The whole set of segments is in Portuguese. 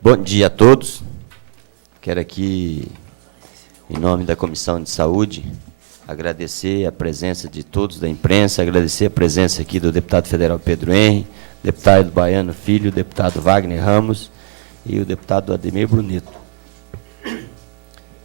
Bom dia a todos. Quero aqui, em nome da Comissão de Saúde, agradecer a presença de todos da imprensa, agradecer a presença aqui do deputado federal Pedro Henri, deputado Baiano Filho, deputado Wagner Ramos e o deputado Ademir Brunetto.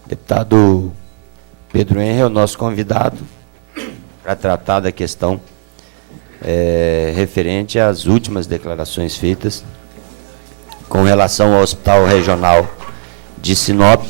Deputado Pedro Henri é o nosso convidado para tratar da questão referente às últimas declarações feitas com relação ao Hospital Regional de Sinop,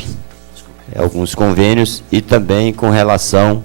alguns convênios, e também com relação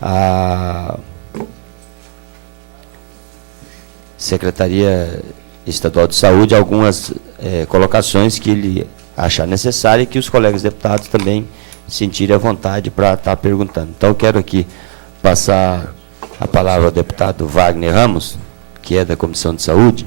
à Secretaria Estadual de Saúde, algumas colocações que ele achar necessário e que os colegas deputados também sentirem a vontade para estar perguntando. Então, eu quero aqui passar a palavra ao deputado Wagner Ramos, que é da Comissão de Saúde,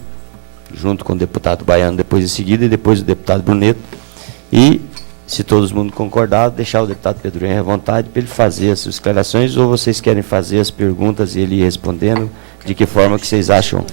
junto com o deputado Baiano depois em seguida, e depois o deputado Brunetto. E, se todo mundo concordar, deixar o deputado Pedro Henri à vontade para ele fazer as suas declarações, ou vocês querem fazer as perguntas e ele ir respondendo, de que forma que vocês acham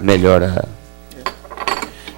melhor a...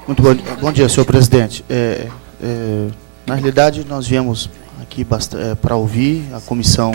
Muito bom dia, senhor presidente. Na realidade, nós viemos aqui para ouvir a comissão.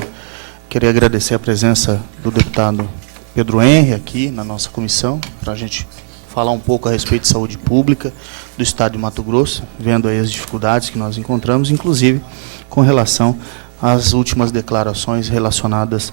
Queria agradecer a presença do deputado Pedro Henri aqui na nossa comissão, para a gente falar um pouco a respeito de saúde pública do estado de Mato Grosso, vendo aí as dificuldades que nós encontramos, inclusive com relação às últimas declarações relacionadas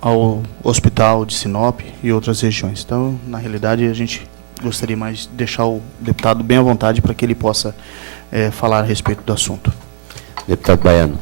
ao Hospital de Sinop e outras regiões. Então, na realidade, a gente gostaria mais de deixar o deputado bem à vontade para que ele possa falar a respeito do assunto. Deputado Baiano.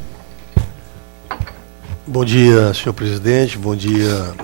Bom dia, senhor presidente, bom dia,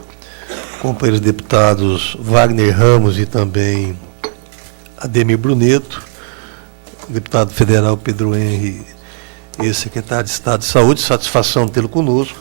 companheiros deputados Wagner Ramos e também Ademir Brunetto, deputado federal Pedro Henri, ex-secretário de Estado de Saúde, satisfação tê-lo conosco.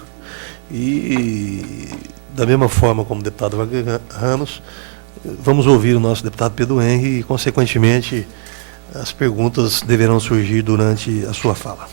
E, da mesma forma como o deputado Wagner Ramos, vamos ouvir o nosso deputado Pedro Henri e, consequentemente, as perguntas deverão surgir durante a sua fala.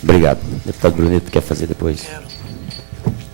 Obrigado. Deputado Brunetto, quer fazer depois? Quero.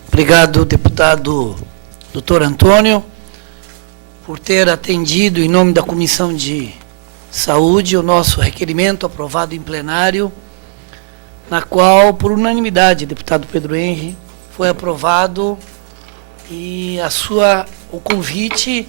Obrigado, deputado doutor Antônio, por ter atendido, em nome da Comissão de Saúde, o nosso requerimento aprovado em plenário, na qual, por unanimidade, deputado Pedro Henri, foi aprovado e o convite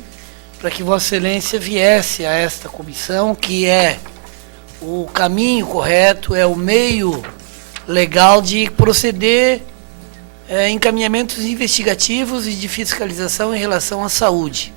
para que Vossa Excelência viesse a esta comissão, que é o caminho correto, é o meio legal de proceder encaminhamentos investigativos e de fiscalização em relação à saúde.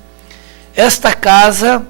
Esta casa,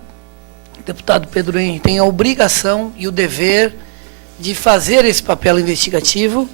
deputado Pedro Henri, tem a obrigação e o dever de fazer esse papel investigativo,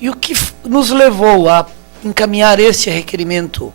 e o que nos levou a encaminhar este requerimento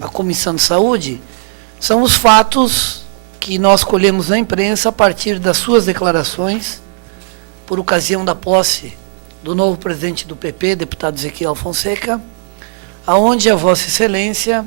à Comissão de Saúde são os fatos que nós colhemos na imprensa a partir das suas declarações, por ocasião da posse do novo presidente do PP, deputado Ezequiel Fonseca, aonde a Vossa Excelência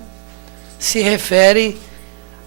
se refere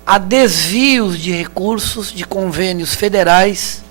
a desvios de recursos de convênios federais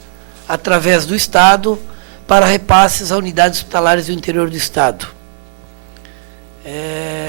através do Estado para repasses a unidades hospitalares do interior do Estado.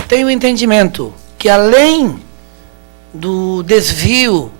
Tenho o entendimento que, além do desvio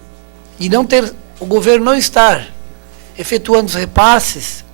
de o governo não estar efetuando os repasses,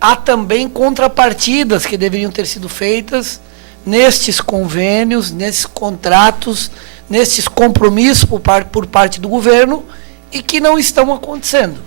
há também contrapartidas que deveriam ter sido feitas nestes convênios, nesses contratos, nestes compromissos por parte do governo e que não estão acontecendo.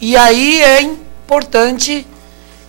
E aí é importante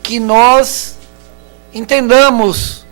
que nós entendamos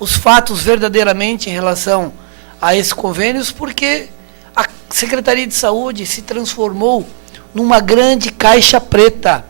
os fatos verdadeiramente em relação a esses convênios, porque a Secretaria de Saúde se transformou numa grande caixa preta.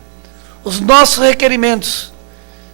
Os nossos requerimentos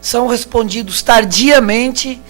são respondidos tardiamente,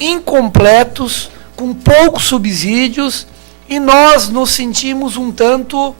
incompletos, com poucos subsídios, e nós nos sentimos um tanto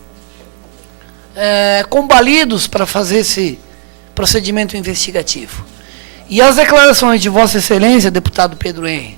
combalidos para fazer esse procedimento investigativo. E as declarações de Vossa Excelência, deputado Pedro Henri,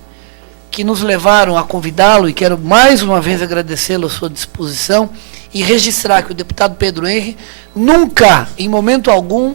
que nos levaram a convidá-lo, e quero mais uma vez agradecê-lo a sua disposição, e registrar que o deputado Pedro Henri nunca, em momento algum,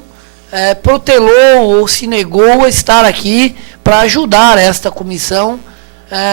protelou ou se negou a estar aqui para ajudar esta comissão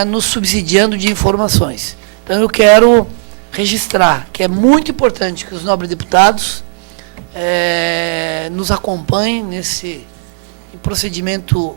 nos subsidiando de informações. Então eu quero registrar que é muito importante que os nobres deputados nos acompanhem nesse procedimento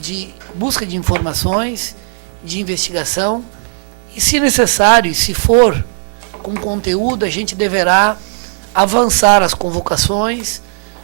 de busca de informações, de investigação, e se necessário, e se for com conteúdo, a gente deverá avançar as convocações,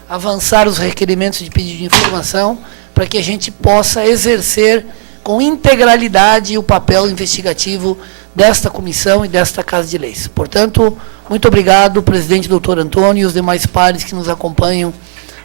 avançar os requerimentos de pedido de informação, para que a gente possa exercer com integralidade o papel investigativo desta comissão e desta Casa de Leis. Portanto, muito obrigado, presidente doutor Antônio e os demais pares que nos acompanham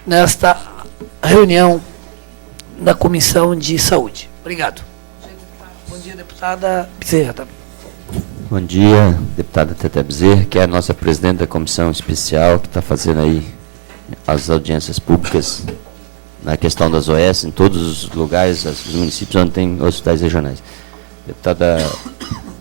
nesta reunião da Comissão de Saúde. Obrigado. Bom dia, deputada Bezerra. Tá? Bom dia, deputada Teté Bezerra, que é a nossa presidente da comissão especial, que está fazendo aí as audiências públicas na questão das OS, em todos os lugares, os municípios onde tem hospitais regionais. Deputada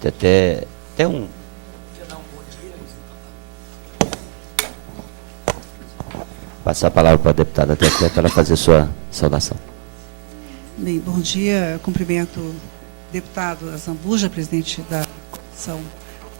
Teté, tem um... Passar a palavra para a deputada Teté para ela fazer sua saudação. Bem, bom dia. Eu cumprimento o deputado Azambuja, presidente da Comissão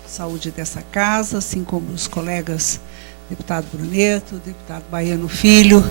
de Saúde dessa casa, assim como os colegas deputado Bruneto, deputado Baiano Filho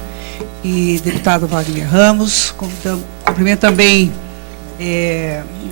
e deputado Wagner Ramos. Cumprimento também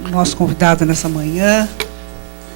o nosso convidado nessa manhã,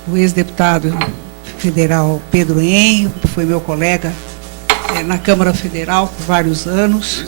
o ex-deputado federal Pedro Enio, que foi meu colega na Câmara Federal por vários anos.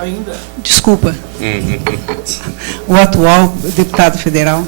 Ainda? Desculpa. O atual deputado federal.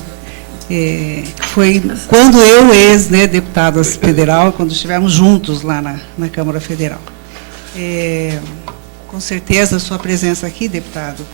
Foi quando eu, ex-deputada federal, quando estivemos juntos lá na Câmara Federal. Com certeza, a sua presença aqui, deputado,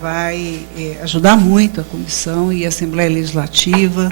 vai ajudar muito a comissão e a Assembleia Legislativa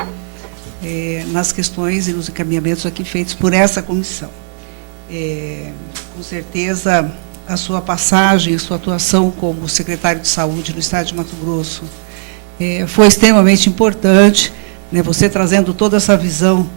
nas questões e nos encaminhamentos aqui feitos por essa comissão. Com certeza, a sua passagem, a sua atuação como secretário de Saúde no Estado de Mato Grosso foi extremamente importante, né, você trazendo toda essa visão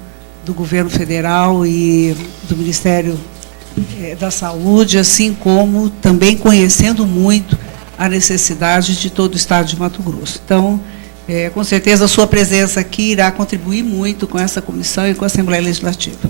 do governo federal e do Ministério da Saúde, assim como também conhecendo muito a necessidade de todo o Estado de Mato Grosso. Então, com certeza, a sua presença aqui irá contribuir muito com essa comissão e com a Assembleia Legislativa.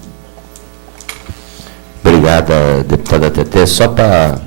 Obrigada, deputada Teté. Só para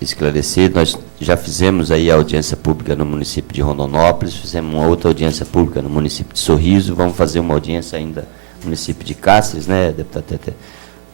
esclarecer, nós já fizemos aí a audiência pública no município de Rondonópolis, fizemos uma outra audiência pública no município de Sorriso, vamos fazer uma audiência ainda no município de Cáceres, né, deputada Teté?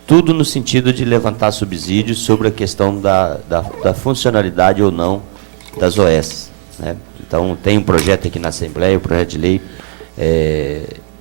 Tudo no sentido de levantar subsídios sobre a questão da funcionalidade ou não das OS. Né? Então, tem um projeto aqui na Assembleia, o projeto de lei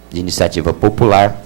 de iniciativa popular,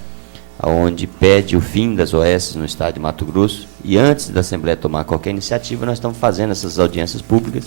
onde pede o fim das OS no estado de Mato Grosso, e antes da Assembleia tomar qualquer iniciativa, nós estamos fazendo essas audiências públicas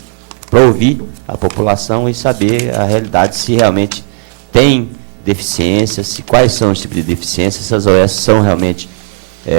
para ouvir a população e saber a realidade, se realmente tem deficiências, quais são os tipos de deficiências, se as OS são realmente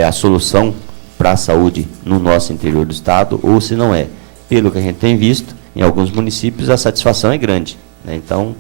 a solução para a saúde no nosso interior do estado, ou se não é. Pelo que a gente tem visto, em alguns municípios a satisfação é grande, né? Então,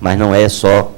mas não é só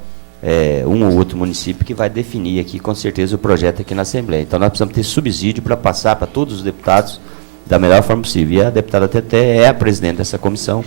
um ou outro município que vai definir aqui, com certeza, o projeto aqui na Assembleia. Então, nós precisamos ter subsídio para passar para todos os deputados da melhor forma possível. E a deputada Teté é a presidente dessa comissão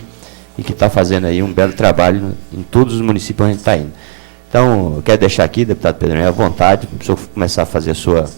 e que está fazendo aí um belo trabalho em todos os municípios onde a gente está indo. Então, eu quero deixar aqui, deputado Pedro, à vontade, para o senhor começar a fazer suas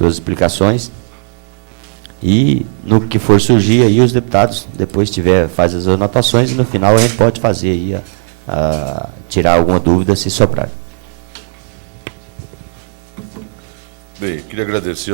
explicações. E, no que for surgir, aí os deputados, depois faz as anotações e, no final, a gente pode fazer aí tirar alguma dúvida, se sobrar. Bem, queria agradecer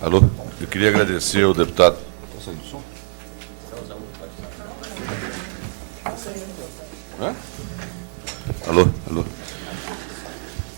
Alô? Eu queria agradecer ao deputado... Está saindo o som? Hã? Alô? Alô?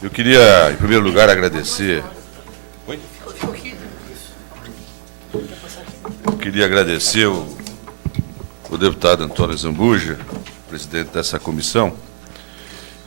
Eu queria, em primeiro lugar, agradecer... Oi? Eu queria agradecer o deputado Antônio Azambuja, presidente dessa comissão,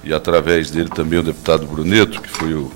e através dele também o deputado Bruneto, que foi o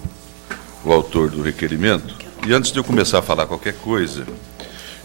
autor do requerimento. E antes de eu começar a falar qualquer coisa,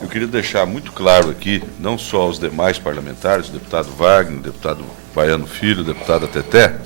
eu queria deixar muito claro aqui, não só aos demais parlamentares, o deputado Wagner, o deputado Baiano Filho, o deputado Teté,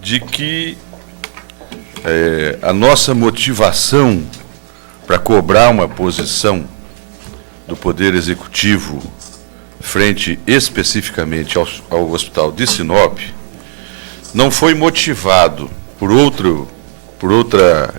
de que a nossa motivação para cobrar uma posição do Poder Executivo frente especificamente ao Hospital de Sinop não foi motivado por outro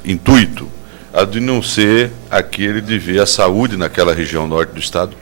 intuito, a de não ser aquele de ver a saúde naquela região norte do estado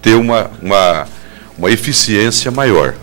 ter uma eficiência maior.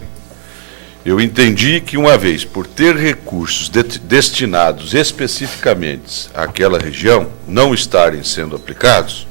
Eu entendi que, uma vez por ter recursos destinados especificamente àquela região não estarem sendo aplicados,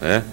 né,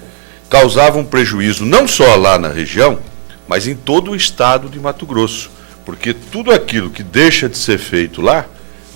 causava um prejuízo não só lá na região, mas em todo o estado de Mato Grosso, porque tudo aquilo que deixa de ser feito lá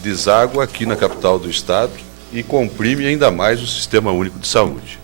deságua aqui na capital do estado e comprime ainda mais o Sistema Único de Saúde.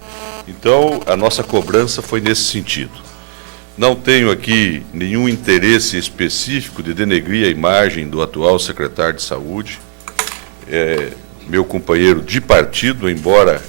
Então, a nossa cobrança foi nesse sentido. Não tenho aqui nenhum interesse específico de denegrir a imagem do atual secretário de Saúde, meu companheiro de partido, embora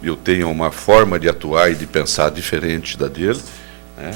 eu tenha uma forma de atuar e de pensar diferente da dele, né?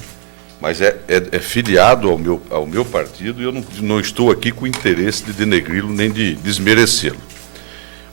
Mas é filiado ao meu partido e eu não estou aqui com interesse de denegri-lo nem de desmerecê-lo.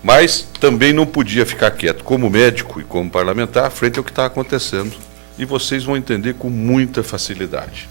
Mas também não podia ficar quieto como médico e como parlamentar frente ao que está acontecendo, e vocês vão entender com muita facilidade.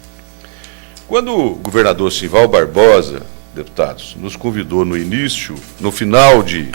Quando o governador Simval Barbosa, deputados, nos convidou no final de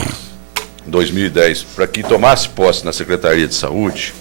2010, para que tomasse posse na Secretaria de Saúde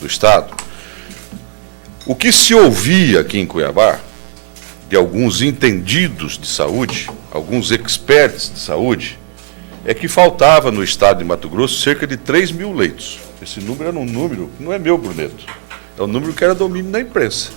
do Estado, o que se ouvia aqui em Cuiabá, de alguns entendidos de saúde, alguns experts de saúde, é que faltava no estado de Mato Grosso cerca de 3 mil leitos. Esse número era um número, não é meu, Bruneto, é um número que era domínio da imprensa.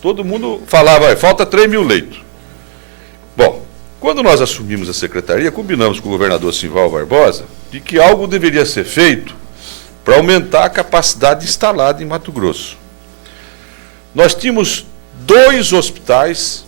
Todo mundo falava, falta 3 mil leitos. Bom, quando nós assumimos a secretaria, combinamos com o governador Simval Barbosa de que algo deveria ser feito para aumentar a capacidade instalada em Mato Grosso. Nós tínhamos 2 hospitais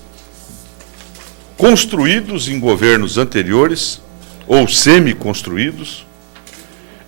construídos em governos anteriores, ou semi-construídos,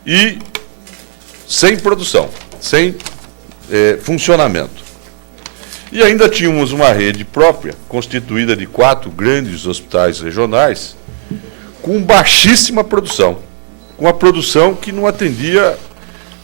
e sem produção, sem funcionamento. E ainda tínhamos uma rede própria, constituída de 4 grandes hospitais regionais, com baixíssima produção, com a produção que não atendia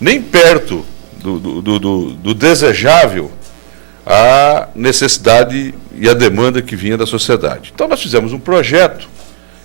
nem perto do desejável a necessidade e a demanda que vinha da sociedade. Então nós fizemos um projeto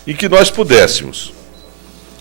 em que nós pudéssemos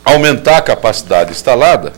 aumentar a capacidade instalada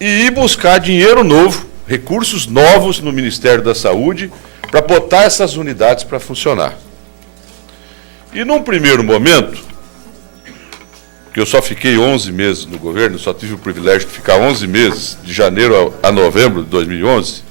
e ir buscar dinheiro novo, recursos novos no Ministério da Saúde, para botar essas unidades para funcionar. E num primeiro momento, que eu só fiquei 11 meses no governo, só tive o privilégio de ficar 11 meses, de janeiro a novembro de 2011,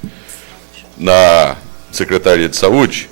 na Secretaria de Saúde,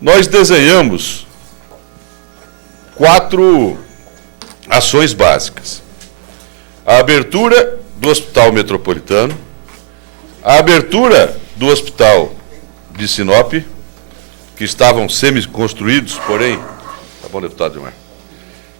nós desenhamos 4 ações básicas. A abertura do Hospital Metropolitano, a abertura do Hospital de Sinop, que estavam semi-construídos, porém, tá bom, deputado Dilmar,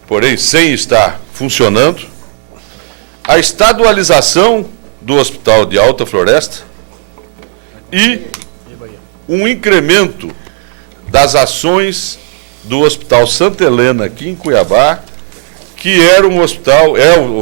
porém sem estar funcionando, a estadualização do Hospital de Alta Floresta e um incremento das ações do Hospital Santa Helena, aqui em Cuiabá, que era um hospital, é o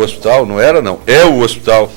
hospital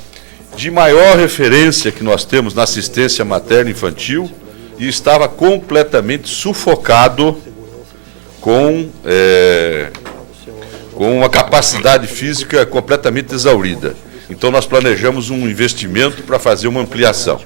de maior referência que nós temos na assistência materna infantil e estava completamente sufocado com uma capacidade física completamente exaurida. Então nós planejamos um investimento para fazer uma ampliação.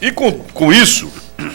E com isso,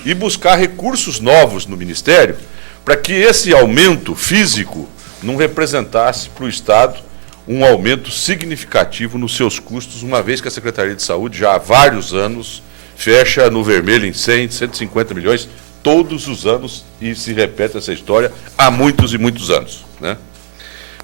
e buscar recursos novos no Ministério, para que esse aumento físico não representasse para o Estado um aumento significativo nos seus custos, uma vez que a Secretaria de Saúde já há vários anos fecha no vermelho em 100, 150 milhões, todos os anos, e se repete essa história há muitos e muitos anos, né?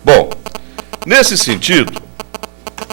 Bom, nesse sentido,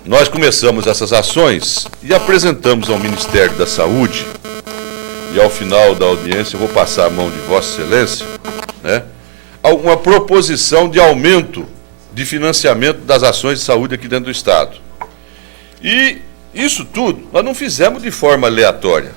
nós começamos essas ações e apresentamos ao Ministério da Saúde, e ao final da audiência eu vou passar a mão de Vossa Excelência, né, uma proposição de aumento de financiamento das ações de saúde aqui dentro do Estado. E isso tudo nós não fizemos de forma aleatória.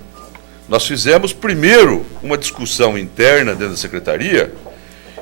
Nós fizemos primeiro uma discussão interna dentro da Secretaria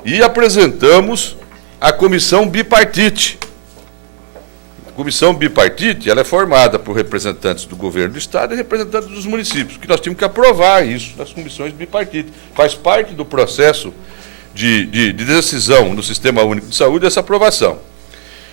e apresentamos a comissão bipartite comissão bipartite, ela é formada por representantes do governo do Estado e representantes dos municípios, que nós tínhamos que aprovar isso nas comissões bipartite. Faz parte do processo de decisão no Sistema Único de Saúde essa aprovação.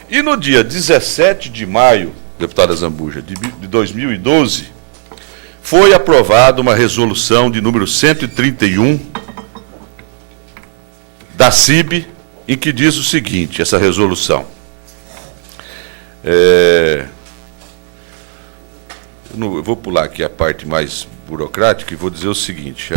E no dia 17 de maio, deputada Zambuja, de 2012, foi aprovada uma resolução de número 131 da CIB, em que diz o seguinte, essa resolução. Eu vou pular aqui a parte mais burocrática e vou dizer o seguinte.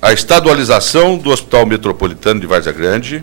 A estadualização do Hospital Metropolitano de Várzea Grande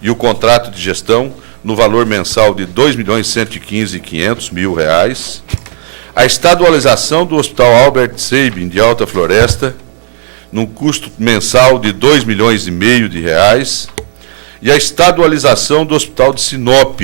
e o contrato de gestão no valor mensal de R$ 2.115.500.000. A estadualização do Hospital Albert Sabin de Alta Floresta, num custo mensal de R$ 2,5 milhões de reais. E a estadualização do Hospital de Sinop,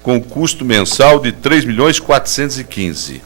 com custo mensal de R$ 3.415.000,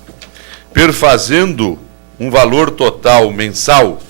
perfazendo um valor total mensal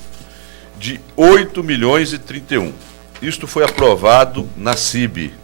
de R$ 8.031.000. Isto foi aprovado na CIB.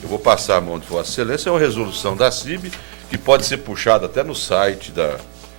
Eu vou passar a mão de Vossa Excelência, é uma resolução da CIB, que pode ser puxada até no site da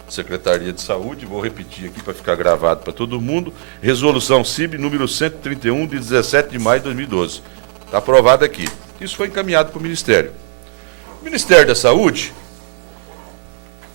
Secretaria de Saúde, vou repetir aqui para ficar gravado para todo mundo, resolução CIB número 131, de 17 de maio de 2012. Está aprovado aqui. Isso foi encaminhado para o Ministério. O Ministério da Saúde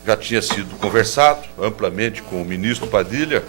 já tinha sido conversado amplamente com o ministro Padilha,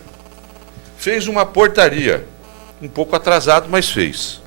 fez uma portaria, um pouco atrasado, mas fez.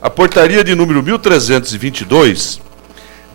A portaria de número 1322,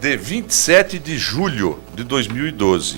de 27 de julho de 2012.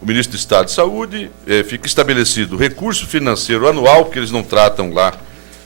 O ministro do Estado de Saúde, fica estabelecido recurso financeiro anual, porque eles não tratam lá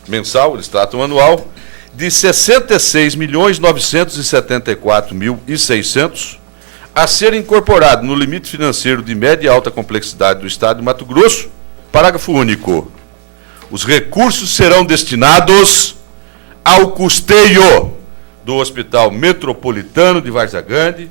mensal, eles tratam anual, de R$ 66.974.600 a ser incorporado no limite financeiro de média e alta complexidade do Estado de Mato Grosso. Parágrafo único. Os recursos serão destinados ao custeio do Hospital Metropolitano de Várzea Grande,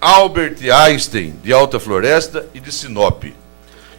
Albert Einstein de Alta Floresta e de Sinop.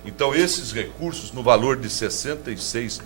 Então, esses recursos no valor de 66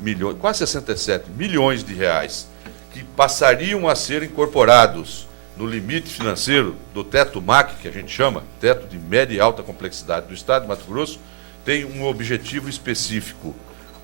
milhões, quase 67 milhões de reais, que passariam a ser incorporados no limite financeiro do teto MAC, que a gente chama, teto de média e alta complexidade do Estado de Mato Grosso, tem um objetivo específico,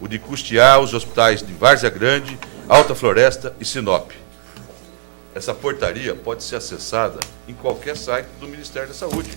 o de custear os hospitais de Várzea Grande, Alta Floresta e Sinop. Essa portaria pode ser acessada em qualquer site do Ministério da Saúde.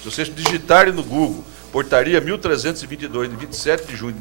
Se vocês digitarem no Google, portaria 1322, de 27 de junho de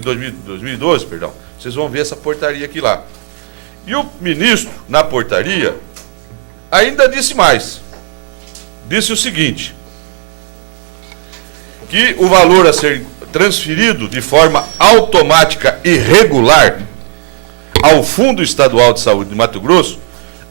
2012, vocês vão ver essa portaria aqui lá. E o ministro, na portaria, ainda disse mais. Disse o seguinte, que o valor a ser transferido de forma automática e regular ao Fundo Estadual de Saúde de Mato Grosso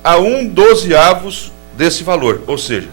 a 1/12 desse valor, ou seja,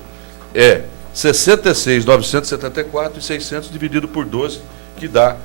é 66.974.600 dividido por 12, que dá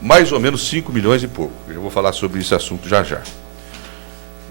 mais ou menos 5 milhões e pouco. Eu já vou falar sobre esse assunto já já.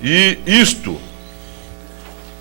E isto,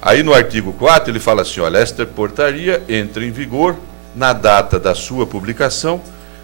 aí no artigo 4, ele fala assim, olha, esta portaria entra em vigor na data da sua publicação,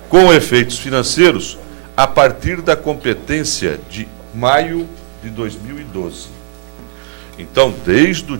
com efeitos financeiros, a partir da competência de maio de 2012. Então, desde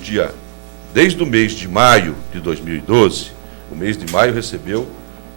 o mês de maio de 2012, o mês de maio recebeu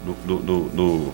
no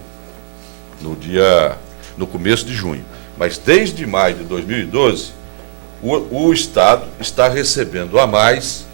começo de junho. Mas desde maio de 2012, o Estado está recebendo a mais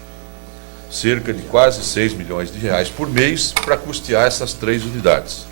cerca de quase 6 milhões de reais por mês para custear essas 3 unidades.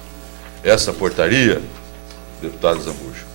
Essa portaria, deputado Zambuja,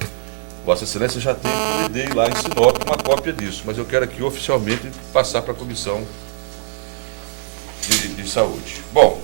Vossa Excelência já tem, eu dei lá em Sinop uma cópia disso, mas eu quero aqui oficialmente passar para a Comissão de Saúde. Bom,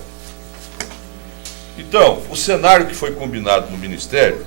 então, o cenário que foi combinado no Ministério,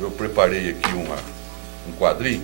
eu preparei aqui um quadrinho,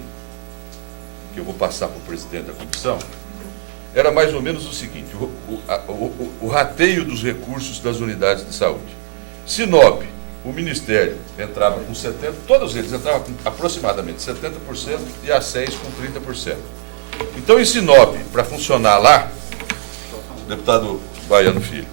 que eu vou passar para o presidente da comissão, era mais ou menos o seguinte, o rateio dos recursos das unidades de saúde. Sinop, o Ministério entrava com 70%, todos eles entravam com aproximadamente 70% e a SES com 30%. Então, em Sinop, para funcionar lá, deputado Baiano Filho,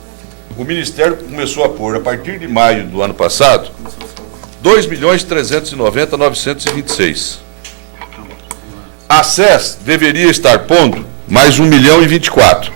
o Ministério começou a pôr, a partir de maio do ano passado, R$ 2.390.926. A SES deveria estar pondo mais 1.024.000.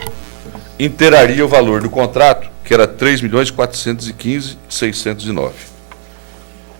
Inteiraria o valor do contrato, que era 3.415.609.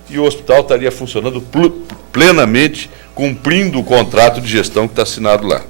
E o hospital estaria funcionando plenamente, cumprindo o contrato de gestão que está assinado lá.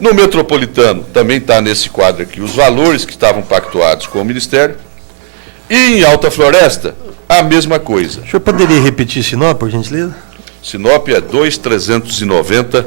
No Metropolitano, também está nesse quadro aqui, os valores que estavam pactuados com o Ministério. E em Alta Floresta, a mesma coisa. O senhor poderia repetir Sinop, por gentileza? Sinop é 2.390,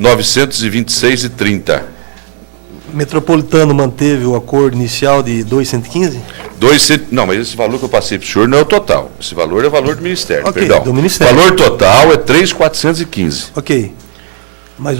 926,30. Metropolitano manteve o acordo inicial de 215? Não, mas esse valor que eu passei para o senhor não é o total. Esse valor é o valor do Ministério, Ok, perdão. do Ministério. O valor total é 3.415. Ok. Mas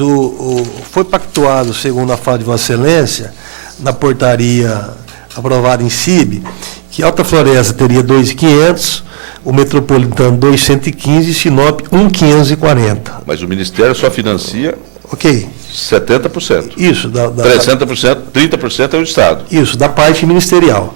foi pactuado, segundo a fala de Vossa Excelência, na portaria aprovada em CIB, que Alta Floresta teria 2.500, o Metropolitano 2.115 e Sinop 1.540. Mas o Ministério só financia Ok. 70%. Isso, 60%, 30% é o Estado. Isso, da parte ministerial.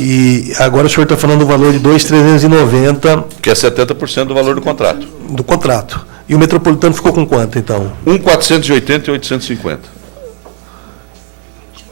E agora o senhor está falando do valor de 2.390 Que é 70% do valor do contrato. do contrato. E o Metropolitano ficou com quanto, então? 1.480 e 850.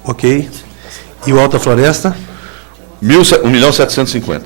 Ok. E o Alta Floresta? 1.750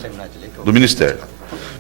do Ministério.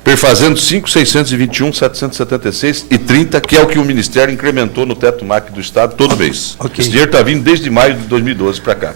Perfazendo 5.621.776,30, que é o que o Ministério incrementou no teto MAC do Estado todo mês. Ok. Esse dinheiro está vindo desde maio de 2012 para cá.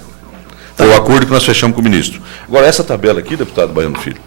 Foi o acordo que nós fechamos com o ministro. Agora, essa tabela aqui, deputado Baiano Filho,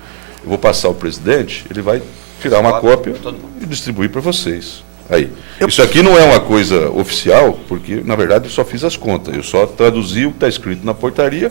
eu vou passar ao presidente, ele vai tirar uma cópia e distribuir para vocês. Aí. Isso aqui não é uma coisa oficial, porque, na verdade, eu só fiz as contas. Eu só traduzi o que está escrito na portaria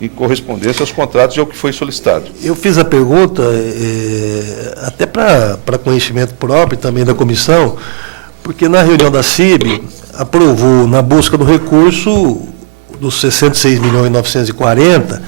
em correspondência aos contratos e ao que foi solicitado. Eu fiz a pergunta, até para conhecimento próprio também da comissão, porque na reunião da CIB aprovou, na busca do recurso, dos 66.940.000,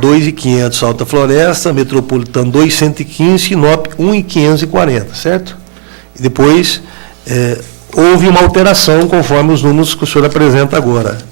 2.500 Alta Floresta, Metropolitano 2.115, Sinop 1.540, certo? E depois houve uma alteração conforme os números que o senhor apresenta agora.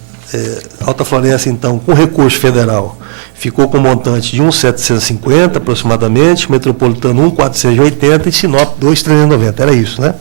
Alta Floresta, então, com recurso federal, ficou com um montante de 1.750 aproximadamente, Metropolitano 1.480 e Sinop 2.390. Era isso, né?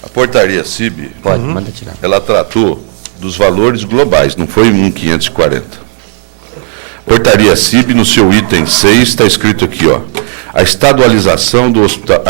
A portaria CIB, Pode, manda tirar. ela tratou dos valores globais, não foi 1.540. Portaria CIB, no seu item 6, está escrito aqui, ó, a estadualização do hospital...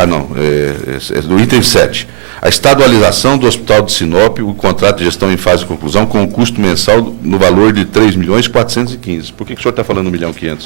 no item 7. A estadualização do Hospital de Sinop, o contrato de gestão em fase de conclusão, com um custo mensal no valor de 3.415.000. Por que o senhor está falando 1.500.000?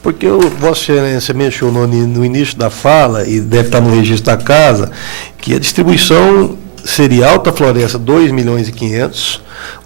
Porque Vossa Excelência mencionou no início da fala, e deve estar no registro da casa, que a distribuição seria Alta Floresta 2.500.000,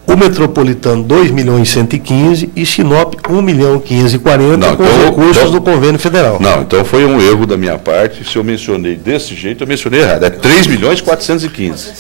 o Metropolitano 2.115.000 e Sinop 1.540.000 com os recursos do convênio federal. Não, então foi um erro da minha parte. Se eu mencionei desse jeito, eu mencionei errado. É 3.415.000.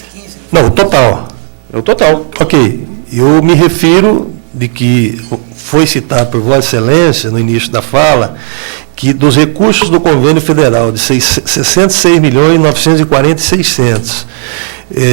Não, o total. É o total. Ok. Eu me refiro de que foi citado por Vossa Excelência no início da fala, que dos recursos do convênio federal de 66.940.600,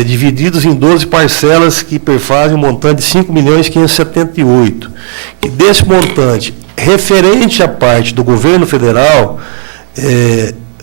divididos em 12 parcelas que perfazem um montante de 5.578.000, e desse montante, referente à parte do governo federal,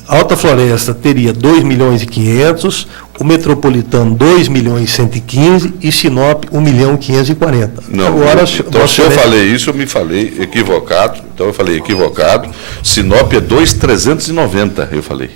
Alta Floresta teria 2.500.000, o Metropolitano 2.115.000 e Sinop 1.540.000. Não, agora, então se eu falei isso, eu me falei equivocado. Então eu falei equivocado. Sinop é 2.390, eu falei.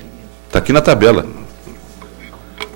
Está aqui na tabela.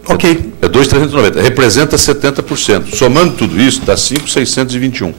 Ok. É 2.390, representa 70%. Somando tudo isso, dá 5.621.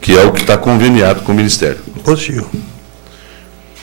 Que é o que está conveniado com o Ministério. Positivo.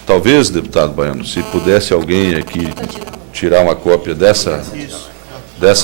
Talvez, deputado Baiano, se pudesse alguém aqui tirar uma cópia dessa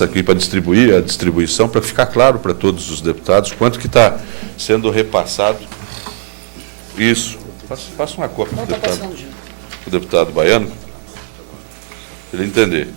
aqui para distribuir, a distribuição, para ficar claro para todos os deputados quanto que está sendo repassado. Isso. Faça uma cópia para o deputado Baiano, para ele entender.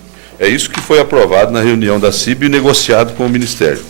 É isso que foi aprovado na reunião da CIB e negociado com o Ministério.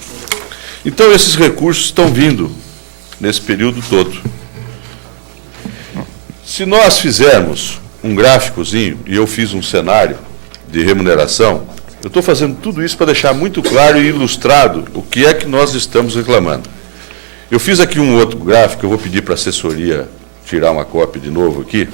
Então, esses recursos estão vindo nesse período todo. Se nós fizermos um gráficozinho, e eu fiz um cenário de remuneração, eu estou fazendo tudo isso para deixar muito claro e ilustrado o que é que nós estamos reclamando. Eu fiz aqui um outro gráfico, eu vou pedir para a assessoria tirar uma cópia de novo aqui.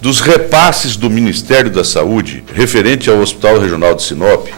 dos repasses do Ministério da Saúde referente ao Hospital Regional de Sinop,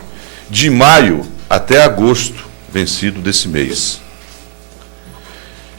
de maio até agosto, vencido desse mês.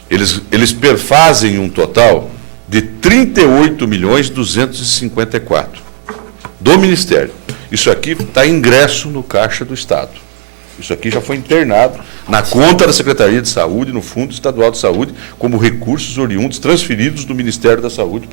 Eles perfazem um total de 38.254.000 do Ministério. Isso aqui está ingresso no Caixa do Estado. Isso aqui já foi internado na conta da Secretaria de Saúde, no Fundo Estadual de Saúde, como recursos oriundos transferidos do Ministério da Saúde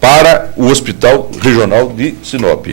para o Hospital Regional de Sinop.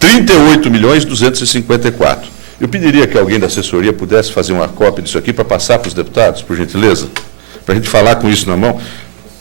38.254.000. Eu pediria que alguém da assessoria pudesse fazer uma cópia disso aqui para passar para os deputados, por gentileza, para a gente falar com isso na mão.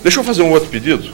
Deixa eu fazer um outro pedido.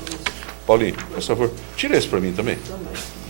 Paulinho, por favor, tira esse para mim também.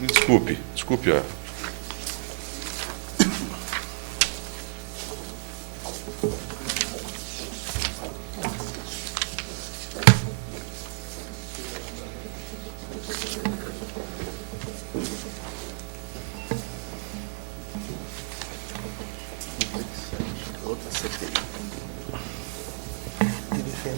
Desculpe, ó.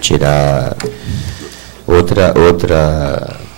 Tirar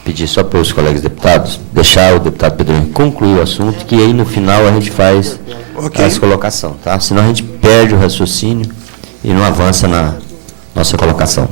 pedir só para os colegas deputados, deixar o deputado Pedro concluir o assunto, que aí no final a gente faz as colocações, tá? Senão a gente perde o raciocínio e não avança na nossa colocação.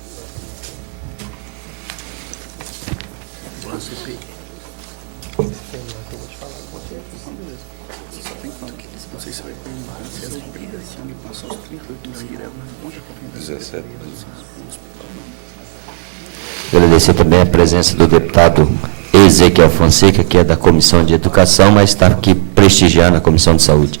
Agradecer também a presença do deputado Ezequiel Fonseca, que é da Comissão de Educação, mas está aqui prestigiando a Comissão de Saúde.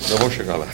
Já vou chegar lá.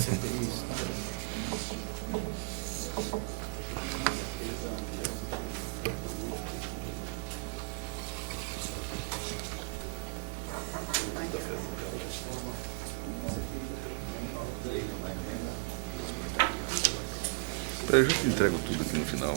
Eu já te entrego tudo aqui no final.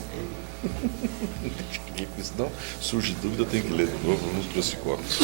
Senão surge dúvida, eu tenho que ler de novo, eu não trouxe cópias.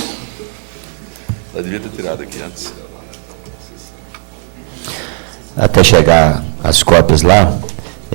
Eu devia ter tirado aqui antes. Até chegar as cópias lá,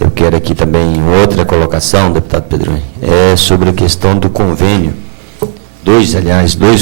eu quero aqui também outra colocação, deputado Pedro, é sobre a questão do convênio, dois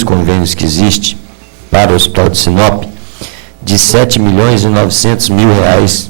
convênios que existem para o Hospital de Sinop, de R$7.900.000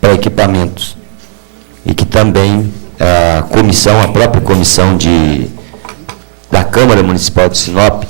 para equipamentos, e que também a própria comissão da Câmara Municipal de Sinop,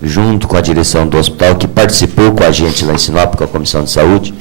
junto com a direção do hospital, que participou com a gente lá em Sinop, com a Comissão de Saúde,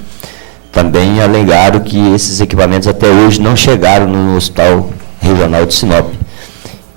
também alegaram que esses equipamentos até hoje não chegaram no Hospital Regional de Sinop.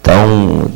Então,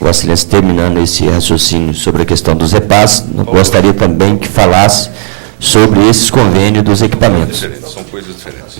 Vossa Excelência, terminando esse raciocínio sobre a questão dos repasses, gostaria também que falasse sobre esses convênios dos equipamentos. São coisas diferentes.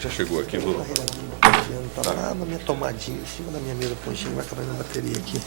Já chegou aqui, vou... Está lá na minha tomadinha, em cima da minha mesa, poxa, vai acabar na bateria aqui.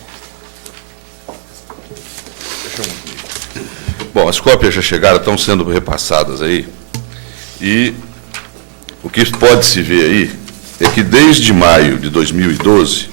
Bom, as cópias já chegaram, estão sendo repassadas aí. E o que pode se ver aí é que desde maio de 2012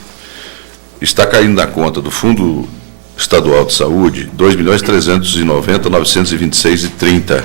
está caindo na conta do Fundo Estadual de Saúde R$ 2.390.926,30.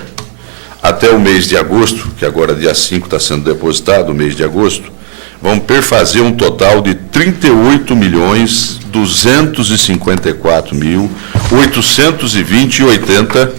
Até o mês de agosto, que agora dia 5 está sendo depositado, o mês de agosto, vão perfazer um total de R$ 38.254.820,80,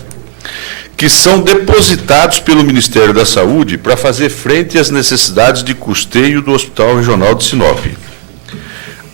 que são depositados pelo Ministério da Saúde para fazer frente às necessidades de custeio do Hospital Regional de Sinop.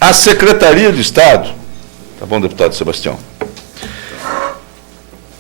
A Secretaria de Estado, tá bom, deputado Sebastião?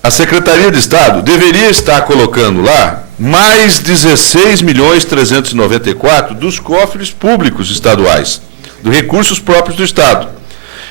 A Secretaria de Estado deveria estar colocando lá mais 16.394.000 dos cofres públicos estaduais, dos recursos próprios do Estado.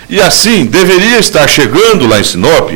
E assim, deveria estar chegando lá em Sinop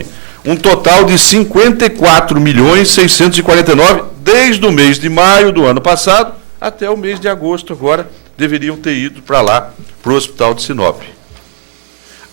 um total de 54.649.000 desde o mês de maio do ano passado até o mês de agosto agora, deveriam ter ido para lá, para o Hospital de Sinop.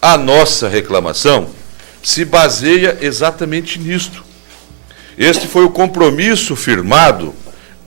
A nossa reclamação se baseia exatamente nisto. Este foi o compromisso firmado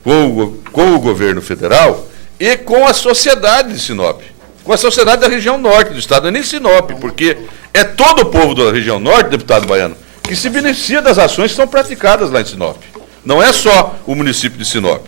com o governo federal e com a sociedade de Sinop. com a sociedade da região norte do estado, não é nem Sinop, porque é todo o povo da região norte, deputado Baiano, que se beneficia das ações que são praticadas lá em Sinop. Não é só o município de Sinop.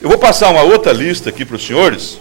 Eu vou passar uma outra lista aqui para os senhores,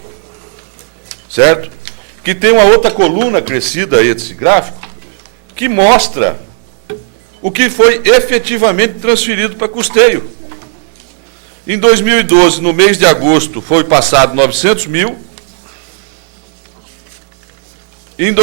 certo? Que tem uma outra coluna crescida aí desse gráfico, que mostra o que foi efetivamente transferido para custeio. Em 2012, no mês de agosto, foi passado 900 mil. Em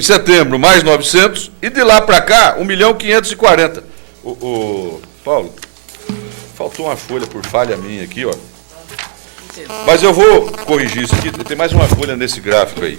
setembro, mais 900. E de lá para cá, 1.540.000. Paulo, faltou uma folha por falha minha aqui, ó. Mas eu vou corrigir isso aqui. Tem mais uma folha nesse gráfico aí.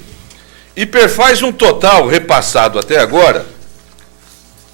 E faz um total repassado até agora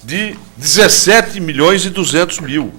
de 17.200.000.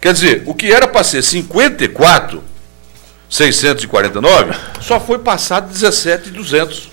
Quer dizer, o que era para ser 54.649, só foi passado 17.200.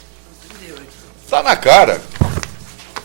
Está na cara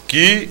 que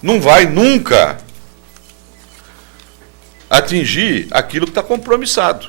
não vai nunca atingir aquilo que está compromissado.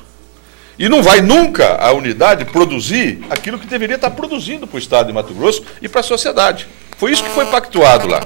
E não vai nunca a unidade produzir aquilo que deveria estar produzindo para o Estado de Mato Grosso e para a sociedade. Foi isso que foi pactuado lá.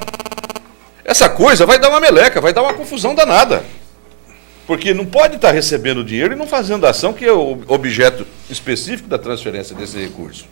Essa coisa vai dar uma meleca, vai dar uma confusão danada. Porque não pode estar recebendo dinheiro e não fazendo ação, que é o objeto específico da transferência desse recurso.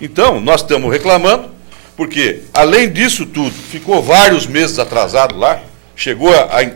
Então, nós estamos reclamando, porque, além disso tudo, ficou vários meses atrasado lá, chegou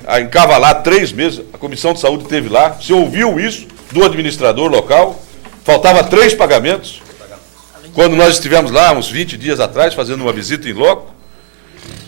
a encavalar 3 meses, a Comissão de Saúde esteve lá, você ouviu isso do administrador local, faltava 3 pagamentos, quando nós estivemos lá, uns 20 dias atrás, fazendo uma visita em loco.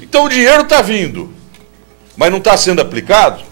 Então, o dinheiro está vindo, mas não está sendo aplicado.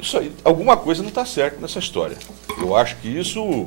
Isso aí, alguma coisa não está certa nessa história. Eu acho que isso,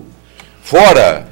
fora,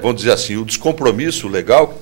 vamos dizer assim, o descompromisso legal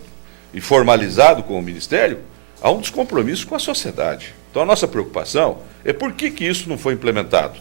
e formalizado com o Ministério, há um descompromisso com a sociedade. Então, a nossa preocupação é por que isso não foi implementado,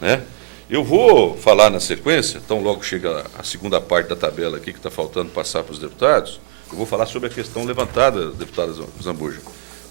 né? Eu vou falar na sequência, então logo chega a segunda parte da tabela aqui, que está faltando passar para os deputados, eu vou falar sobre a questão levantada, deputada Zambuja,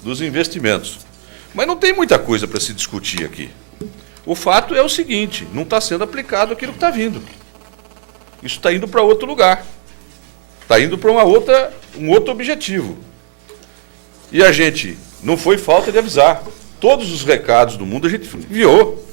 dos investimentos. Mas não tem muita coisa para se discutir aqui. O fato é o seguinte, não está sendo aplicado aquilo que está vindo. Isso está indo para outro lugar. Está indo para um outro objetivo. E a gente, não foi falta de avisar. Todos os recados do mundo a gente enviou,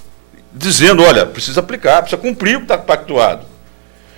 dizendo, olha, precisa aplicar, precisa cumprir o que está pactuado.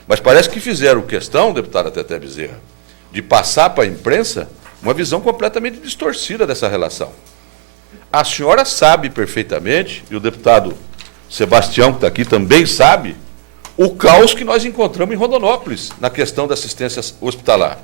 Mas parece que fizeram questão, deputada Teté Bezerra, de passar para a imprensa uma visão completamente distorcida dessa relação. A senhora sabe perfeitamente, e o deputado Sebastião, que está aqui, também sabe, o caos que nós encontramos em Rondonópolis, na questão da assistência hospitalar.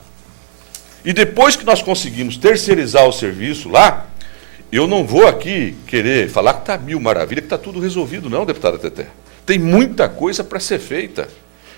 E depois que nós conseguimos terceirizar o serviço lá, eu não vou aqui querer falar que está mil maravilha, que está tudo resolvido, não, deputada Teté. Tem muita coisa para ser feita,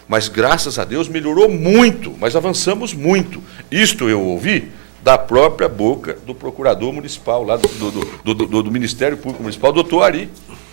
mas graças a Deus melhorou muito, mas avançamos muito. Isto eu ouvi da própria boca do procurador municipal, lá do Ministério Público Municipal, doutor Ari.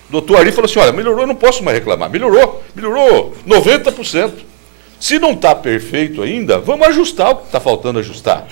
Doutor Ari falou assim, olha, melhorou, eu não posso mais reclamar. Melhorou 90%. Se não está perfeito ainda, vamos ajustar o que está faltando ajustar.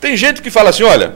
Tem gente que fala assim, olha,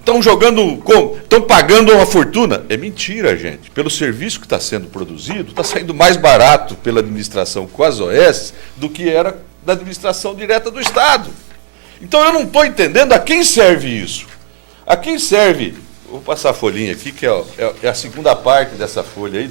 estão pagando uma fortuna. É mentira, gente. Pelo serviço que está sendo produzido, está saindo mais barato pela administração com as OS do que era da administração direta do Estado. Então eu não estou entendendo a quem serve isso. A quem serve, vou passar a folhinha aqui, que é a segunda parte dessa folha aí,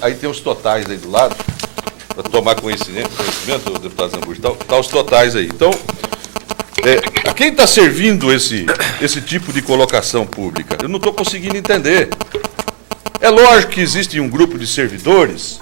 aí tem os totais aí do lado, para tomar conhecimento, deputado Zambuja, tá os totais aí. Então, a quem está servindo esse tipo de colocação pública? Eu não estou conseguindo entender. É lógico que existe um grupo de servidores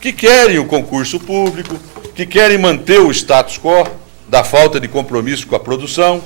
que querem o concurso público, que querem manter o status quo da falta de compromisso com a produção,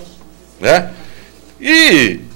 né?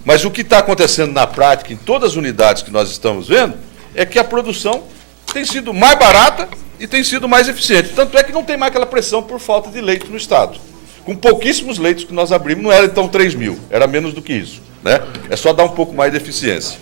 Mas o que está acontecendo na prática, em todas as unidades que nós estamos vendo, é que a produção tem sido mais barata e tem sido mais eficiente. Tanto é que não tem mais aquela pressão por falta de leite no Estado. Com pouquíssimos leitos que nós abrimos, não era então 3 mil, era menos do que isso, né? É só dar um pouco mais de eficiência.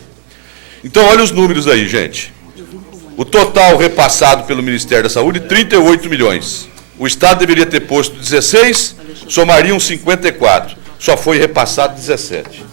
Então, olha os números aí, gente. O total repassado pelo Ministério da Saúde, 38 milhões. O Estado deveria ter posto 16, somariam 54. Só foi repassado 17.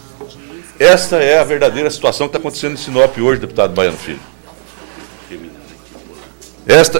Esta é a verdadeira situação que está acontecendo em Sinop hoje, deputado Baiano Filho.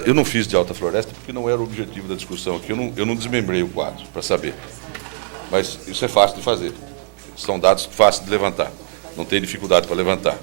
Eu não fiz de Alta Floresta porque não era o objetivo da discussão aqui, eu não desmembrei o quadro para saber. Mas isso é fácil de fazer. São dados fáceis de levantar. Não tem dificuldade para levantar.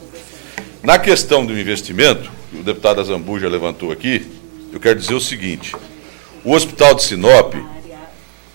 Na questão do investimento, que o deputado Azambuja levantou aqui, eu quero dizer o seguinte: o Hospital de Sinop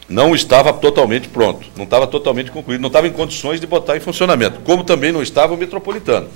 não estava totalmente pronto, não estava totalmente concluído, não estava em condições de botar em funcionamento, como também não estava o Metropolitano.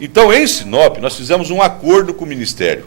Então, em Sinop, nós fizemos um acordo com o Ministério.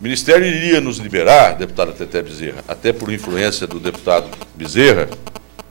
O Ministério iria nos liberar, deputada Teté Bezerra, até por influência do deputado Bezerra,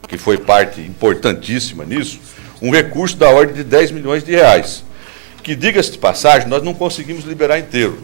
que foi parte importantíssima nisso, um recurso da ordem de 10 milhões de reais, que, diga-se de passagem, nós não conseguimos liberar inteiro.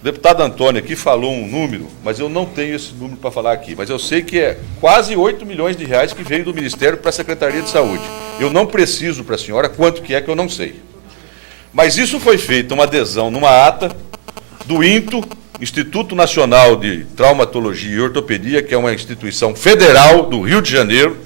O deputado Antônio aqui falou um número, mas eu não tenho esse número para falar aqui, mas eu sei que é quase 8 milhões de reais que veio do Ministério para a Secretaria de Saúde. Eu não preciso para a senhora quanto que eu não sei. Mas isso foi feito, uma adesão numa ata do INTO, Instituto Nacional de Traumatologia e Ortopedia, que é uma instituição federal do Rio de Janeiro.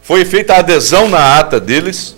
Foi feita a adesão na ata deles,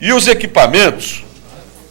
e os equipamentos,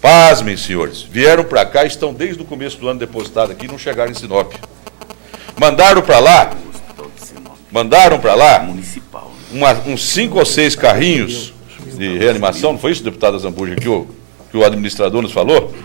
pasmem, senhores, vieram para cá e estão desde o começo do ano depositados aqui e não chegaram em Sinop. Mandaram para lá uns 5 ou 6 carrinhos de reanimação, não foi isso, deputado Azambuja, que o administrador nos falou?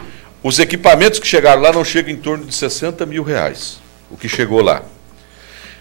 Os equipamentos que chegaram lá não chegam em torno de 60 mil reais, o que chegou lá.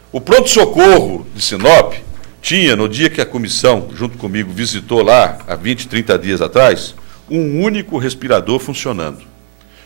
O pronto-socorro de Sinop tinha, no dia que a comissão, junto comigo, visitou lá, há 20, 30 dias atrás, um único respirador funcionando.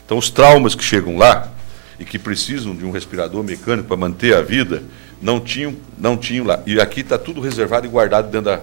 Então, os traumas que chegam lá e que precisam de um respirador mecânico para manter a vida, não tinham lá. E aqui está tudo reservado e guardado dentro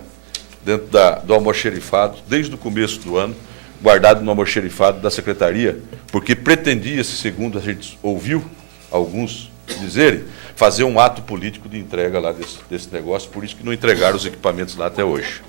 do almoxerifado, desde o começo do ano, guardado no almoxerifado da Secretaria, porque pretendia-se, segundo a gente ouviu alguns dizerem, fazer um ato político de entrega lá desse negócio, por isso que não entregaram os equipamentos lá até hoje.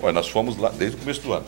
Olha, nós fomos lá desde o começo do ano,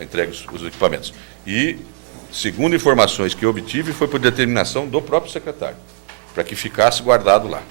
entregue os equipamentos. E, segundo informações que eu obtive, foi por determinação do próprio secretário, para que ficasse guardado lá.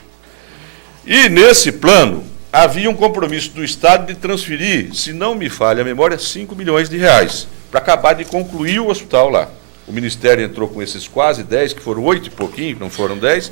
E, nesse plano, havia um compromisso do Estado de transferir, se não me falha a memória, 5 milhões de reais, para acabar de concluir o hospital lá. O Ministério entrou com esses quase 10, que foram 8 e pouquinho, não foram 10,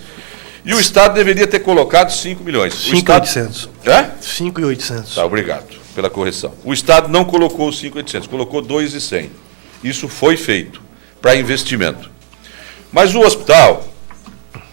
e o Estado deveria ter colocado 5 milhões. 5.800. Hã? 5.800. Tá, obrigado pela correção. O Estado não colocou os 5.800, colocou 2.100. Isso foi feito para investimento. Mas o hospital,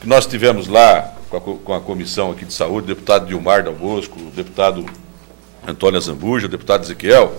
que nós tivemos lá com a comissão aqui de saúde, o deputado Dilmar Dal Bosco, o deputado Antônio Azambuja, o deputado Ezequiel,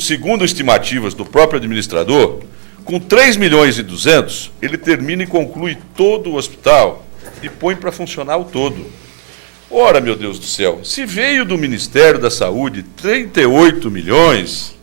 segundo estimativas do próprio administrador, com 3.200.000, ele termina e conclui todo o hospital e põe para funcionar o todo. Ora, meu Deus do céu, se veio do Ministério da Saúde 38 milhões,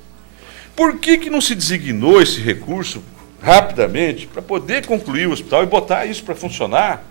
por que não se designou esse recurso rapidamente para poder concluir o hospital e botar isso para funcionar?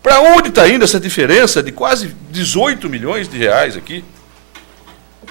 Para onde está indo essa diferença de quase 18 milhões de reais aqui?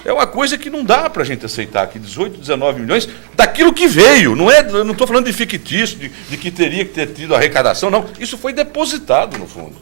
É uma coisa que não dá para a gente aceitar aqui, 18, 19 milhões, daquilo que veio. Eu não estou falando de fictício, de que teria que ter tido arrecadação, não. Isso foi depositado no fundo.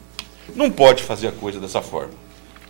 Não pode fazer a coisa dessa forma.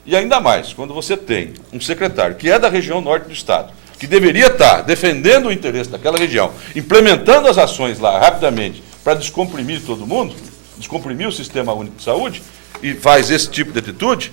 E ainda mais, quando você tem um secretário que é da região norte do Estado, que deveria estar defendendo o interesse daquela região, implementando as ações lá rapidamente para descomprimir todo mundo, descomprimir o Sistema Único de Saúde, e faz esse tipo de atitude,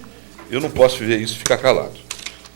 eu não posso ver isso e ficar calado.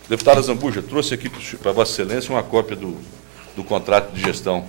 O deputado Azambuja trouxe aqui para Vossa Excelência uma cópia do contrato de gestão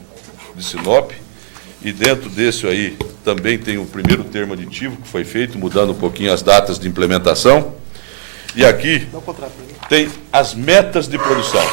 de Sinop, e dentro desse aí também tem o primeiro termo aditivo que foi feito, mudando um pouquinho as datas de implementação. E aqui tem as metas de produção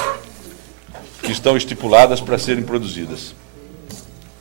que estão estipuladas para serem produzidas.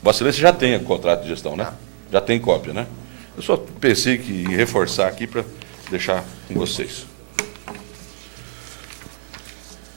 Vossa Excelência já tem o contrato de gestão, né? Já tem cópia, né? Eu só pensei que em reforçar aqui para deixar com vocês.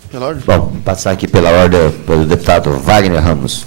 Pela ordem? Bom, passar aqui pela ordem pelo deputado Wagner Ramos.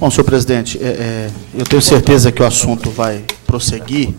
Bom, senhor presidente, eu tenho certeza que o assunto vai prosseguir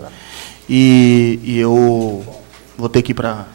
e eu vou ter que ir para a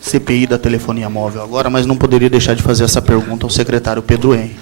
CPI da telefonia móvel agora, mas não poderia deixar de fazer essa pergunta ao secretário Pedro Henrique,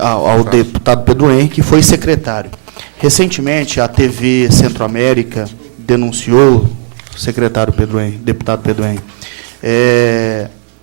ao deputado Pedro Henrique, que foi secretário. Recentemente, a TV Centro-América denunciou, secretário Pedro Henrique, deputado Pedro Henrique,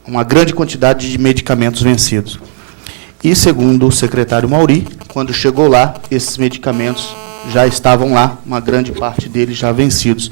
uma grande quantidade de medicamentos vencidos. E, segundo o secretário Mauri, quando chegou lá, esses medicamentos já estavam lá, uma grande parte deles já vencidos.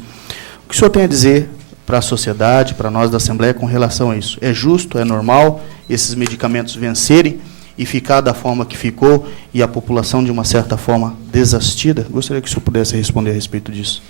O que o senhor tem a dizer para a sociedade, para nós da Assembleia, com relação a isso? É justo, é normal esses medicamentos vencerem e ficar da forma que ficou e a população, de uma certa forma, desassistida? Gostaria que o senhor pudesse responder a respeito disso.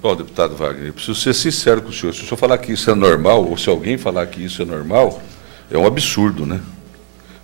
Bom, deputado Wagner, eu preciso ser sincero com o senhor. Se o senhor falar que isso é normal, ou se alguém falar que isso é normal, é um absurdo, né?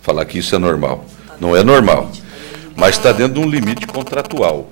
Falar que isso é normal. Não é normal, mas está dentro de um limite contratual.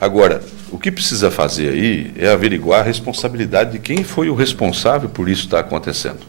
Agora, o que precisa fazer aí é averiguar a responsabilidade de quem foi o responsável por isso estar acontecendo.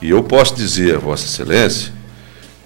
E eu posso dizer a Vossa Excelência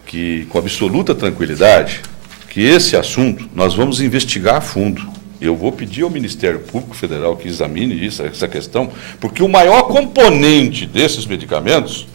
que, com absoluta tranquilidade, que esse assunto nós vamos investigar a fundo. Eu vou pedir ao Ministério Público Federal que examine essa questão, porque o maior componente desses medicamentos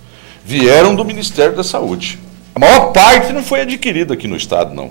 vieram do Ministério da Saúde. A maior parte não foi adquirida aqui no Estado, não.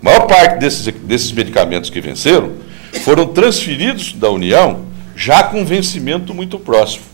A maior parte desses medicamentos que venceram foram transferidos da União já com vencimento muito próximo.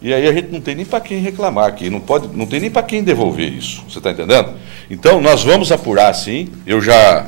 E aí a gente não tem nem para quem reclamar aqui, não tem nem para quem devolver isso. Você está entendendo? Então, nós vamos apurar, sim. Eu já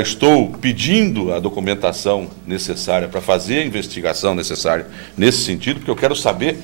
estou pedindo a documentação necessária para fazer a investigação necessária nesse sentido, porque eu quero saber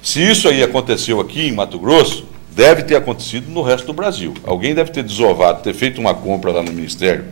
se isso aí aconteceu aqui em Mato Grosso, deve ter acontecido no resto do Brasil. Alguém deve ter desovado, ter feito uma compra lá no Ministério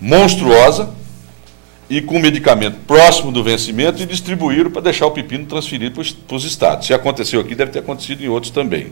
monstruosa e com medicamento próximo do vencimento e distribuíram para deixar o pepino transferido para os estados. Se aconteceu aqui, deve ter acontecido em outros também.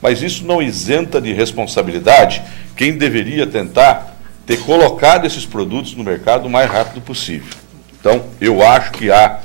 Mas isso não isenta de responsabilidade quem deveria tentar ter colocado esses produtos no mercado o mais rápido possível. Então, eu acho que há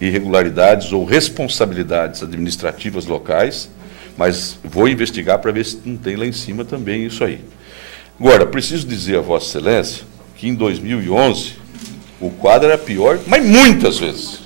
irregularidades ou responsabilidades administrativas locais, mas vou investigar para ver se não tem lá em cima também isso aí. Agora, preciso dizer a Vossa Excelência que em 2011 o quadro era pior, mas muitas vezes.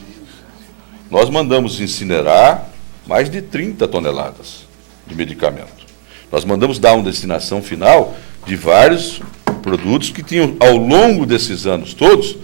Nós mandamos incinerar mais de 30 toneladas de medicamento. Nós mandamos dar uma destinação final de vários produtos que tinham, ao longo desses anos todos,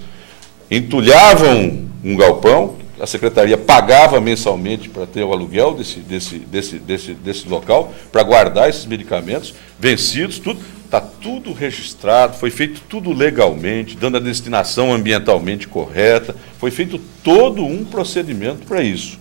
entulhavam um galpão, a Secretaria pagava mensalmente para ter o aluguel desse local, para guardar esses medicamentos, vencidos, tudo. Está tudo registrado, foi feito tudo legalmente, dando a destinação ambientalmente correta, foi feito todo um procedimento para isso.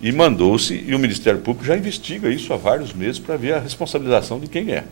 E mandou-se, e o Ministério Público já investiga isso há vários meses para ver a responsabilização de quem é.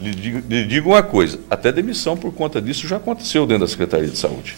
Lhe digo uma coisa, até demissão por conta disso já aconteceu dentro da Secretaria de Saúde.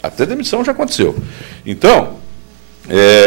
Até demissão já aconteceu. Então,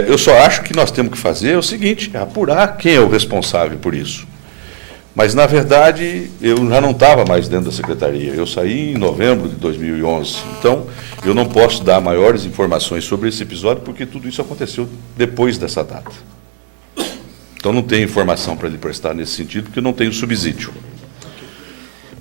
eu só acho que nós temos que fazer o seguinte, apurar quem é o responsável por isso. Mas, na verdade, eu já não estava mais dentro da Secretaria. Eu saí em novembro de 2011. Então, eu não posso dar maiores informações sobre esse episódio, porque tudo isso aconteceu depois dessa data. Então, não tenho informação para lhe prestar nesse sentido, porque não tenho subsídio.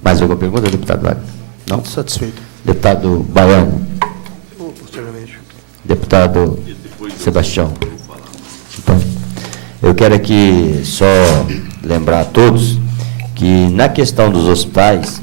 Mais alguma pergunta, deputado Wagner? Não? Muito satisfeito. Deputado Baiano. Posteriormente. Deputado Sebastião. Eu quero aqui só lembrar a todos que na questão dos hospitais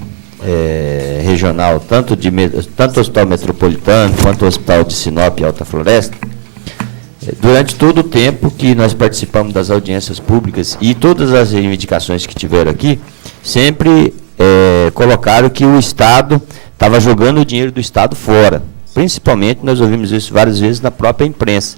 regional, tanto o Hospital Metropolitano quanto o Hospital de Sinop e Alta Floresta, durante todo o tempo que nós participamos das audiências públicas e todas as reivindicações que tiveram aqui, sempre colocaram que o Estado estava jogando o dinheiro do Estado fora. Principalmente, nós ouvimos isso várias vezes na própria imprensa,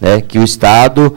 né, que o Estado,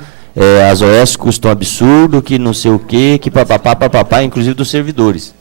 as OS custam um absurdo, que não sei o quê, que papapá, inclusive dos servidores.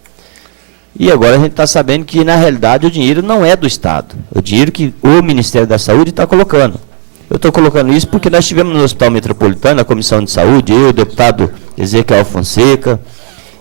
E agora a gente está sabendo que, na realidade, o dinheiro não é do Estado. É o dinheiro que o Ministério da Saúde está colocando. Eu estou colocando isso porque nós tivemos no Hospital Metropolitano, a Comissão de Saúde, eu, o deputado Ezequiel Fonseca,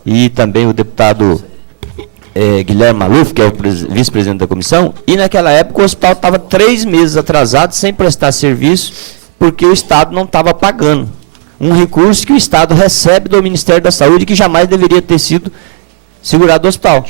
e também o deputado Guilherme Maluf, que é o vice-presidente da comissão, e naquela época o hospital estava 3 meses atrasado, sem prestar serviço, porque o Estado não estava pagando. Um recurso que o Estado recebe do Ministério da Saúde, que jamais deveria ter sido segurado do hospital.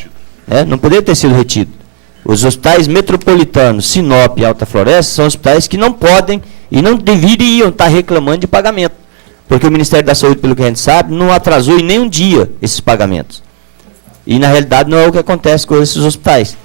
Não poderia ter sido retido. Os hospitais metropolitanos, Sinop e Alta Floresta, são hospitais que não podem e não deveriam estar reclamando de pagamento. Porque o Ministério da Saúde, pelo que a gente sabe, não atrasou em nenhum dia esses pagamentos. E, na realidade, não é o que acontece com esses hospitais.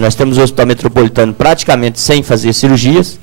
Nós temos o Hospital Metropolitano praticamente sem fazer cirurgias,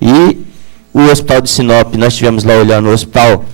e o Hospital de Sinop, nós estivemos lá olhando, o hospital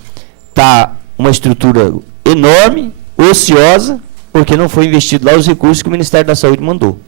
está uma estrutura enorme, ociosa, porque não foi investido lá os recursos que o Ministério da Saúde mandou.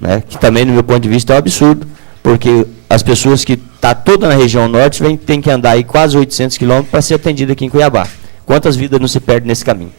Né? Que também, no meu ponto de vista, é um absurdo, porque as pessoas que estão toda na região norte têm que andar aí quase 800 quilômetros para ser atendida aqui em Cuiabá. Quantas vidas não se perdem nesse caminho?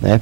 Né?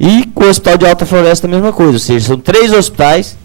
E com o Hospital de Alta Floresta a mesma coisa, ou seja, são 3 hospitais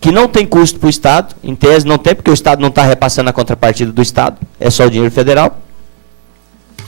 que não tem custo para o Estado, em tese não tem, porque o Estado não está repassando a contrapartida do Estado, é só o dinheiro federal,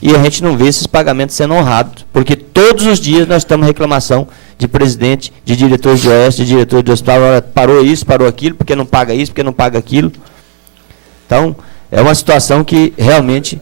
e a gente não vê esses pagamentos sendo honrados, porque todos os dias nós estamos reclamação de presidente, de diretores de OS, de diretor de hospital, olha, parou isso, parou aquilo, porque não paga isso, porque não paga aquilo. Então, é uma situação que realmente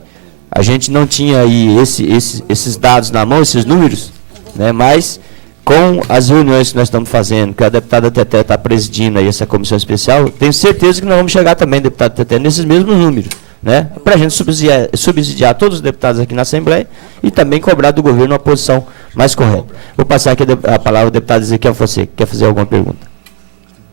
a gente não tinha aí esses dados na mão, esses números, né, mas com as reuniões que nós estamos fazendo, que a deputada Teté está presidindo aí essa comissão especial, tenho certeza que nós vamos chegar também, deputado Teté, nesses mesmos números, né? Para a gente subsidiar todos os deputados aqui na Assembleia e também cobrar do governo uma posição mais correta. Vou passar aqui a palavra ao deputado Ezequiel Fonseca, quer fazer alguma pergunta?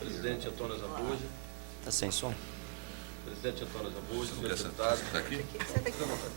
Presidente Antônio Zambuja. Está sem som? Presidente Antônio Zambuja, senhor deputado. Está aqui?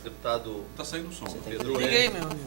Deputado Está saindo o som. Pedro Liguei, Henrique. meu amigo.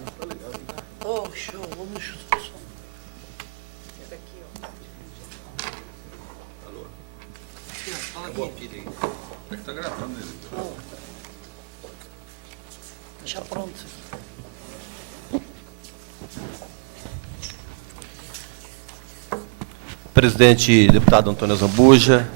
Oh, show, vamos chutar o som. Alô. Fala Boa aqui. pilha aí. É que está gravando ele. Deixa pronto. Presidente, deputado Antônio Zambuja,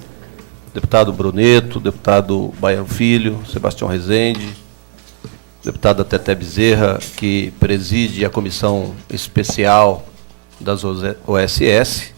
deputado Bruneto, deputado Baiano Filho, Sebastião Rezende, deputada Teté Bezerra, que preside a comissão especial das OSS,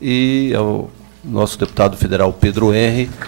e ao nosso deputado federal Pedro Henrique,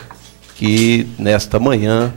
que nesta manhã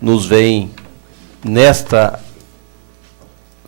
nos vem, nesta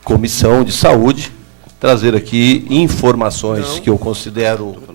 comissão de saúde, trazer aqui informações que eu considero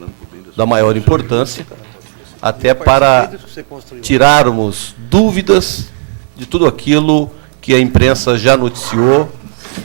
da maior importância, até para tirarmos dúvidas de tudo aquilo que a imprensa já noticiou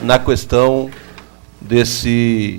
na questão desses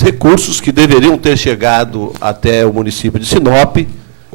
recursos que deveriam ter chegado até o município de Sinop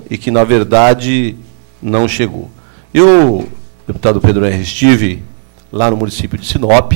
e que, na verdade, não chegou. Eu, deputado Pedro Henrique, estive lá no município de Sinop,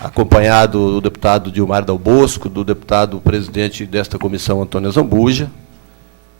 acompanhado do deputado Dilmar Dal Bosco, do deputado presidente desta comissão, Antônio Zambuja,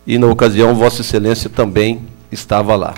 e, na ocasião, Vossa Excelência também estava lá.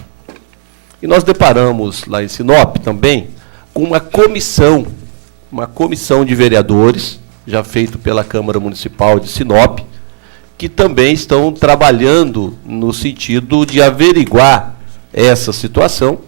E nós deparamos lá em Sinop também com uma comissão de vereadores, já feito pela Câmara Municipal de Sinop, que também estão trabalhando no sentido de averiguar essa situação,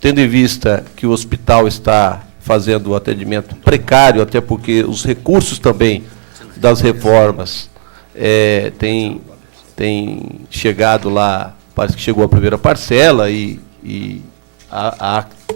tendo em vista que o hospital está fazendo o atendimento precário, até porque os recursos também das reformas têm chegado lá, parece que chegou a primeira parcela, e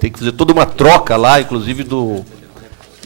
tem que fazer toda uma troca lá, inclusive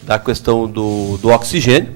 da questão do oxigênio,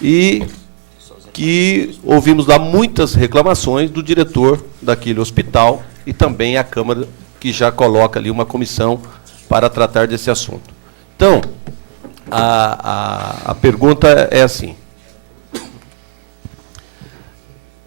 e que ouvimos lá muitas reclamações do diretor daquele hospital e também a Câmara, que já coloca ali uma comissão para tratar desse assunto. Então, a pergunta é assim: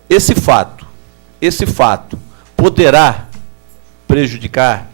esse fato poderá prejudicar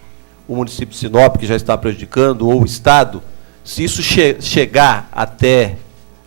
o município de Sinop, que já está prejudicando, ou o Estado, se isso chegar até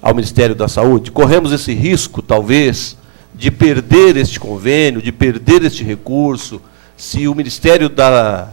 ao Ministério da Saúde? Corremos esse risco, talvez, de perder este convênio, de perder este recurso, se o Ministério da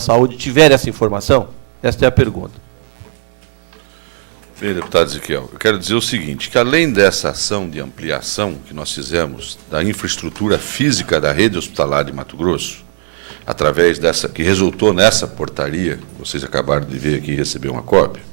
Saúde tiver essa informação? Esta é a pergunta. Bem, deputado Ezequiel, eu quero dizer o seguinte, que além dessa ação de ampliação que nós fizemos da infraestrutura física da rede hospitalar de Mato Grosso, através dessa, que resultou nessa portaria, vocês acabaram de ver aqui e receber uma cópia,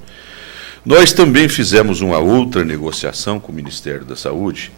nós também fizemos uma outra negociação com o Ministério da Saúde,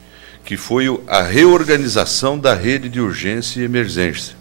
que foi a reorganização da rede de urgência e emergência,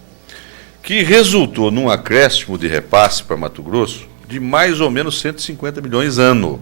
que resultou num acréscimo de repasse para Mato Grosso de mais ou menos 150 milhões ano.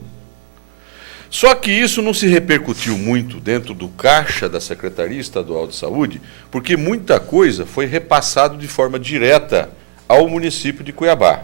Só que isso não se repercutiu muito dentro do caixa da Secretaria Estadual de Saúde, porque muita coisa foi repassado de forma direta ao município de Cuiabá.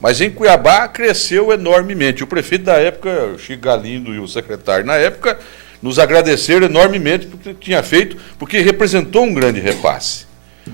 Mas em Cuiabá cresceu enormemente. O prefeito da época, Chico Galindo, e o secretário na época, nos agradeceram enormemente porque tinha feito, porque representou um grande repasse.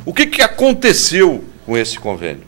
O que aconteceu com esse convênio?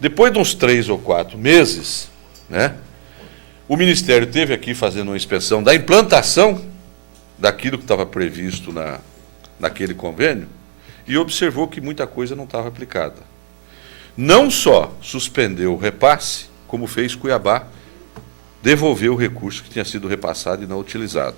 Depois de uns 3 ou 4 meses, né, o Ministério teve aqui fazendo uma inspeção da implantação daquilo que estava previsto naquele convênio e observou que muita coisa não estava aplicada. Não só suspendeu o repasse, como fez Cuiabá devolver o recurso que tinha sido repassado e não utilizado.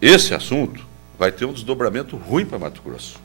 Esse assunto vai ter um desdobramento ruim para Mato Grosso.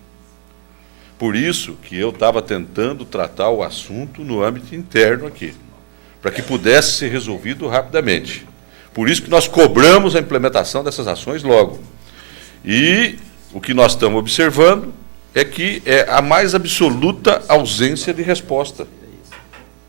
Por isso que eu estava tentando tratar o assunto no âmbito interno aqui, para que pudesse ser resolvido rapidamente. Por isso que nós cobramos a implementação dessas ações logo. E o que nós estamos observando é que é a mais absoluta ausência de resposta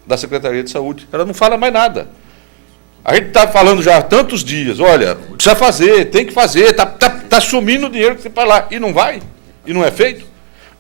da Secretaria de Saúde. Ela não fala mais nada. A gente está falando já há tantos dias, olha, precisa fazer, tem que fazer, está sumindo o dinheiro que tem para lá, e não vai, e não é feito.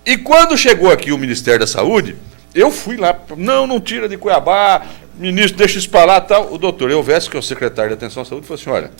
E quando chegou aqui o Ministério da Saúde, eu fui lá, não tira de Cuiabá, ministro, deixa isso para lá, tal. O doutor Elvésio, que é o secretário de Atenção à Saúde, falou assim, olha,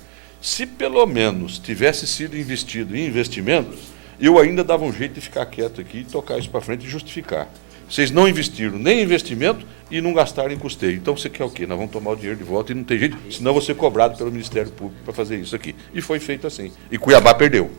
se pelo menos tivesse sido investido em investimentos, eu ainda dava um jeito de ficar quieto aqui, tocar isso para frente e justificar. Vocês não investiram nem em investimento e não gastaram em custeio. Então você quer o quê? Nós vamos tomar o dinheiro de volta e não tem jeito, senão eu vou ser cobrado pelo Ministério Público para fazer isso aqui. E foi feito assim. E Cuiabá perdeu.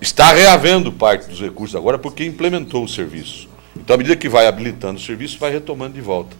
Está reavendo parte dos recursos agora porque implementou o serviço. Então, à medida que vai habilitando o serviço, vai retomando de volta.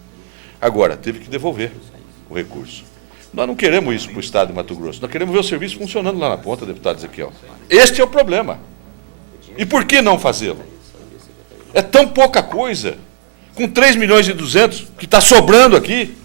Agora, teve que devolver o recurso. Nós não queremos isso para o Estado de Mato Grosso. Nós queremos ver o serviço funcionando lá na ponta, deputado Ezequiel. Este é o problema. E por que não fazê-lo? É tão pouca coisa. Com 3.200.000 que está sobrando aqui,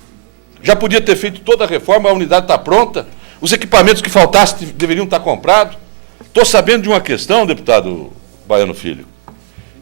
já podia ter feito toda a reforma, a unidade está pronta, os equipamentos que faltassem deveriam estar comprados. Estou sabendo de uma questão, deputado Baiano Filho,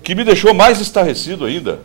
que me deixou mais estarrecido ainda.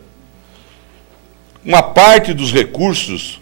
Uma parte dos recursos,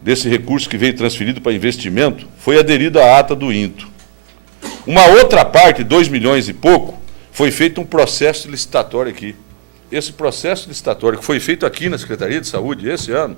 desse recurso que veio transferido para investimento, foi aderido à ata do INTO. Uma outra parte, 2 milhões e pouco, foi feito um processo licitatório aqui. Esse processo licitatório que foi feito aqui na Secretaria de Saúde esse ano,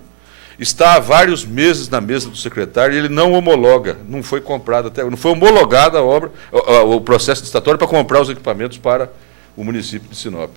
está há vários meses na mesa do secretário e ele não homologa, não foi comprado até, não foi homologada a obra, o processo licitatório para comprar os equipamentos para o município de Sinop.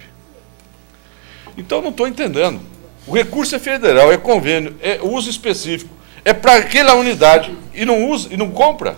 Então, não estou entendendo. O recurso é federal, é convênio, é uso específico, é para aquela unidade e não usa e não compra.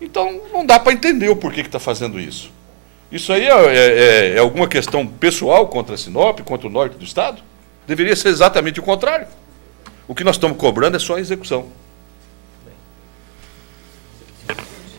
Então, não dá para entender o porquê que está fazendo isso. Isso aí é alguma questão pessoal contra a Sinop, contra o norte do Estado? Deveria ser exatamente o contrário. O que nós estamos cobrando é só a execução.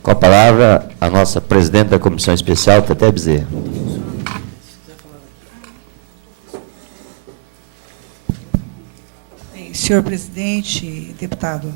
Com a palavra, a nossa presidente da Comissão Especial, Teté Bezerra. Senhor presidente, deputado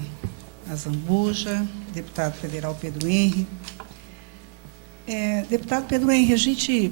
Azambuja, deputado federal Pedro Henri. Deputado Pedro Henri, a gente,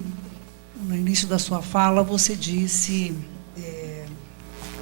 no início da sua fala, você disse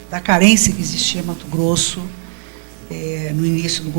da carência que existia em Mato Grosso no início do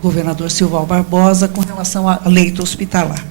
governador Silval Barbosa com relação a leito hospitalar.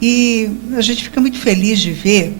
E a gente fica muito feliz de ver,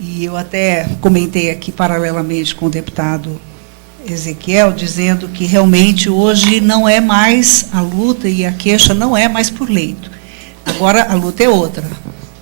e eu até comentei aqui paralelamente com o deputado Ezequiel, dizendo que realmente hoje não é mais a luta e a queixa não é mais por leito. Agora a luta é outra.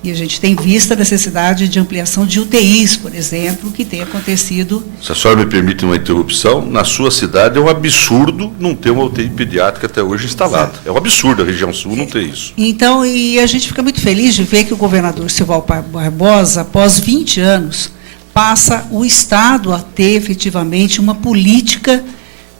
E a gente tem visto a necessidade de ampliação de UTIs, por exemplo, que tem acontecido. Se a senhora me permite uma interrupção, na sua cidade é um absurdo não ter uma UTI pediátrica até hoje instalada. Exato. É um absurdo a região sul não ter isso. Então, e a gente fica muito feliz de ver que o governador Silval Barbosa, após 20 anos, passa o Estado a ter efetivamente uma política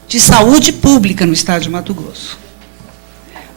de saúde pública no Estado de Mato Grosso.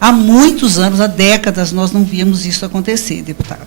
Há muitos anos, há décadas, nós não víamos isso acontecer, deputado.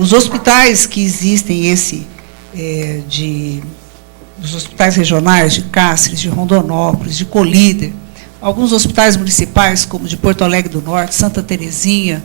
Os hospitais que existem, os hospitais regionais de Cáceres, de Rondonópolis, de Colíder, alguns hospitais municipais, como de Porto Alegre do Norte, Santa Terezinha,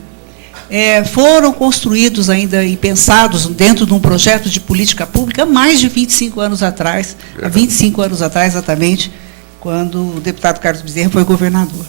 foram construídos ainda e pensados dentro de um projeto de política pública há mais de 25 anos atrás, há 25 anos atrás, exatamente, quando o deputado Carlos Bezerra foi governador.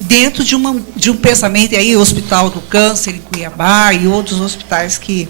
Dentro de um pensamento, e aí o Hospital do Câncer em Cuiabá e outros hospitais que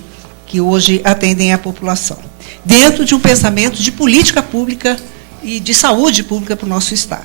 hoje atendem a população. Dentro de um pensamento de política pública e de saúde pública para o nosso Estado.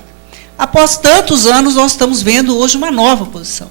Após tantos anos, nós estamos vendo hoje uma nova posição.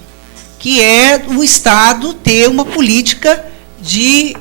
que é o Estado ter uma política de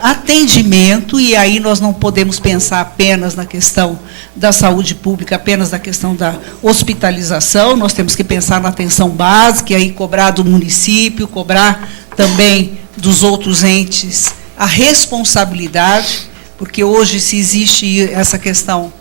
atendimento, e aí nós não podemos pensar apenas na questão da saúde pública, apenas na questão da hospitalização, nós temos que pensar na atenção básica, e aí cobrar do município, cobrar também dos outros entes a responsabilidade, porque hoje, se existe essa questão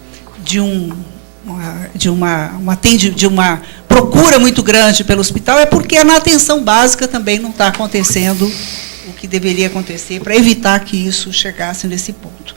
de uma procura muito grande pelo hospital, é porque na atenção básica também não está acontecendo o que deveria acontecer para evitar que isso chegasse nesse ponto.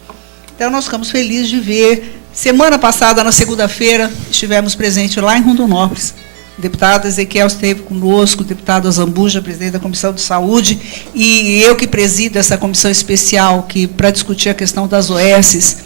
Então, nós ficamos felizes de ver. Semana passada, na segunda-feira, estivemos presentes lá em Rondonópolis. O deputado Ezequiel esteve conosco, o deputado Zambuja, presidente da Comissão de Saúde, e eu que presido essa comissão especial para discutir a questão das OSs.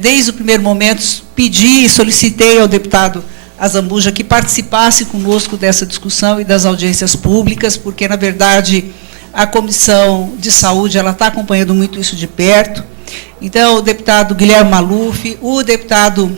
Desde o primeiro momento, pedi e solicitei ao deputado Zambuja que participasse conosco dessa discussão e das audiências públicas, porque, na verdade, a Comissão de Saúde está acompanhando muito isso de perto. Então, o deputado Guilherme Maluf, o deputado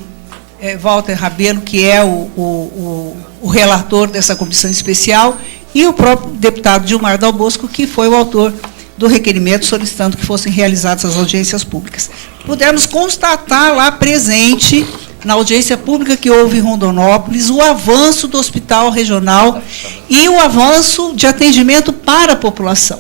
Walter Rabelo, que é o relator dessa comissão especial, e o próprio deputado Gilmar Dal Bosco, que foi o autor do requerimento solicitando que fossem realizadas as audiências públicas. Pudemos constatar lá presente, na audiência pública que houve em Rondonópolis, o avanço do hospital regional e o avanço de atendimento para a população.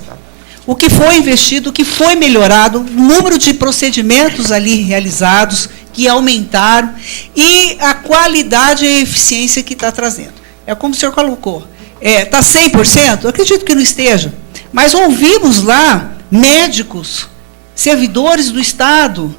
O que foi investido, o que foi melhorado, o número de procedimentos ali realizados, que aumentaram, e a qualidade e a eficiência que está trazendo. É como o senhor colocou, está 100%? Eu acredito que não esteja, mas ouvimos lá médicos, servidores do Estado,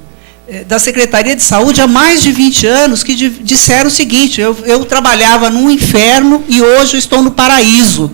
da Secretaria de Saúde há mais de 20 anos, que disseram o seguinte: eu trabalhava num inferno e hoje eu estou no paraíso.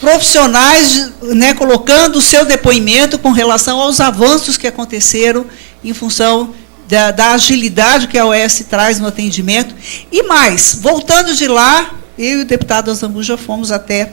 Profissionais, né, colocando o seu depoimento com relação aos avanços que aconteceram em função da agilidade que a OS traz no atendimento. E mais, voltando de lá, eu e o deputado Zambuja fomos até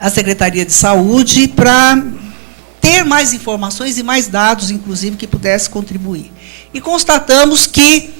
a Secretaria de Saúde para ter mais informações e mais dados, inclusive, que pudesse contribuir. E constatamos que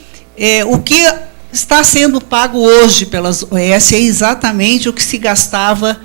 o que está sendo pago hoje pelas OS é exatamente o que se gastava,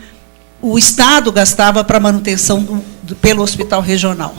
o Estado gastava para a manutenção pelo hospital regional.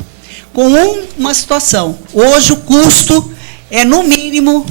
Com uma situação, hoje o custo é, no mínimo,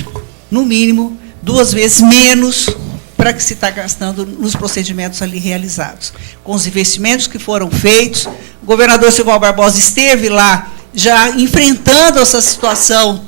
2 vezes menos para que se está gastando nos procedimentos ali realizados. Com os investimentos que foram feitos, o governador Silval Barbosa esteve lá já enfrentando essa situação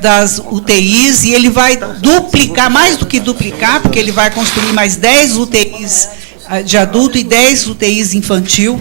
das UTIs, e ele vai duplicar, mais do que duplicar, porque ele vai construir mais 10 UTIs de adulto e 10 UTIs infantil,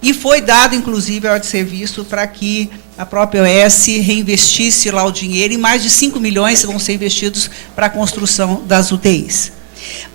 e foi dado, inclusive, a ordem de serviço para que a própria OS reinvestisse lá o dinheiro, e mais de 5 milhões vão ser investidos para a construção das UTIs.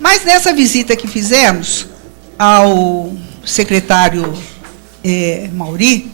Mas nessa visita que fizemos ao secretário Mauri,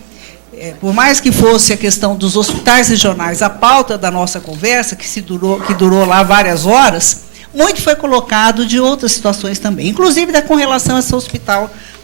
por mais que fosse a questão dos hospitais regionais, a pauta da nossa conversa, que durou lá várias horas, muito foi colocado de outras situações também, inclusive com relação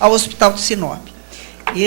ao hospital de Sinop,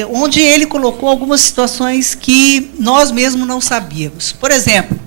onde ele colocou algumas situações que nós mesmos não sabíamos. Por exemplo,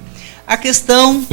a questão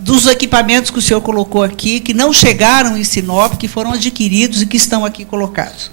dos equipamentos que o senhor colocou aqui, que não chegaram em Sinop, que foram adquiridos e que estão aqui colocados.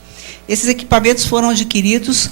Esses equipamentos foram adquiridos,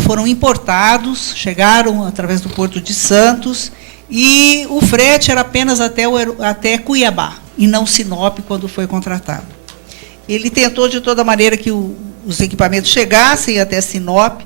foram importados, chegaram através do Porto de Santos, e o frete era apenas até Cuiabá, e não Sinop, quando foi contratado. Ele tentou, de toda maneira, que os equipamentos chegassem até Sinop,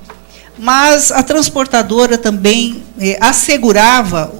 mas a transportadora também assegurava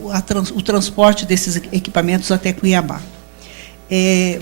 o transporte desses equipamentos até Cuiabá.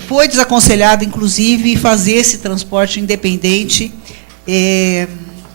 Foi desaconselhado, inclusive, fazer esse transporte independente,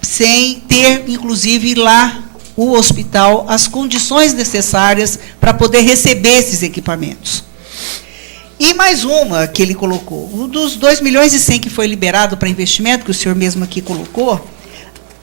sem ter, inclusive, lá o hospital as condições necessárias para poder receber esses equipamentos. E mais uma que ele colocou, dos 2 milhões e 100 que foi liberado para investimento, que o senhor mesmo aqui colocou,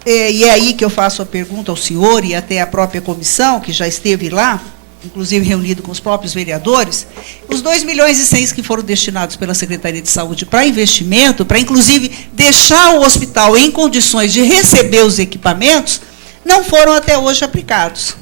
e é aí que eu faço a pergunta ao senhor e até à própria comissão, que já esteve lá, inclusive reunido com os próprios vereadores, os 2 milhões e 100 que foram destinados pela Secretaria de Saúde para investimento, para inclusive deixar o hospital em condições de receber os equipamentos, não foram até hoje aplicados.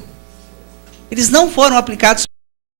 Eles não foram aplicados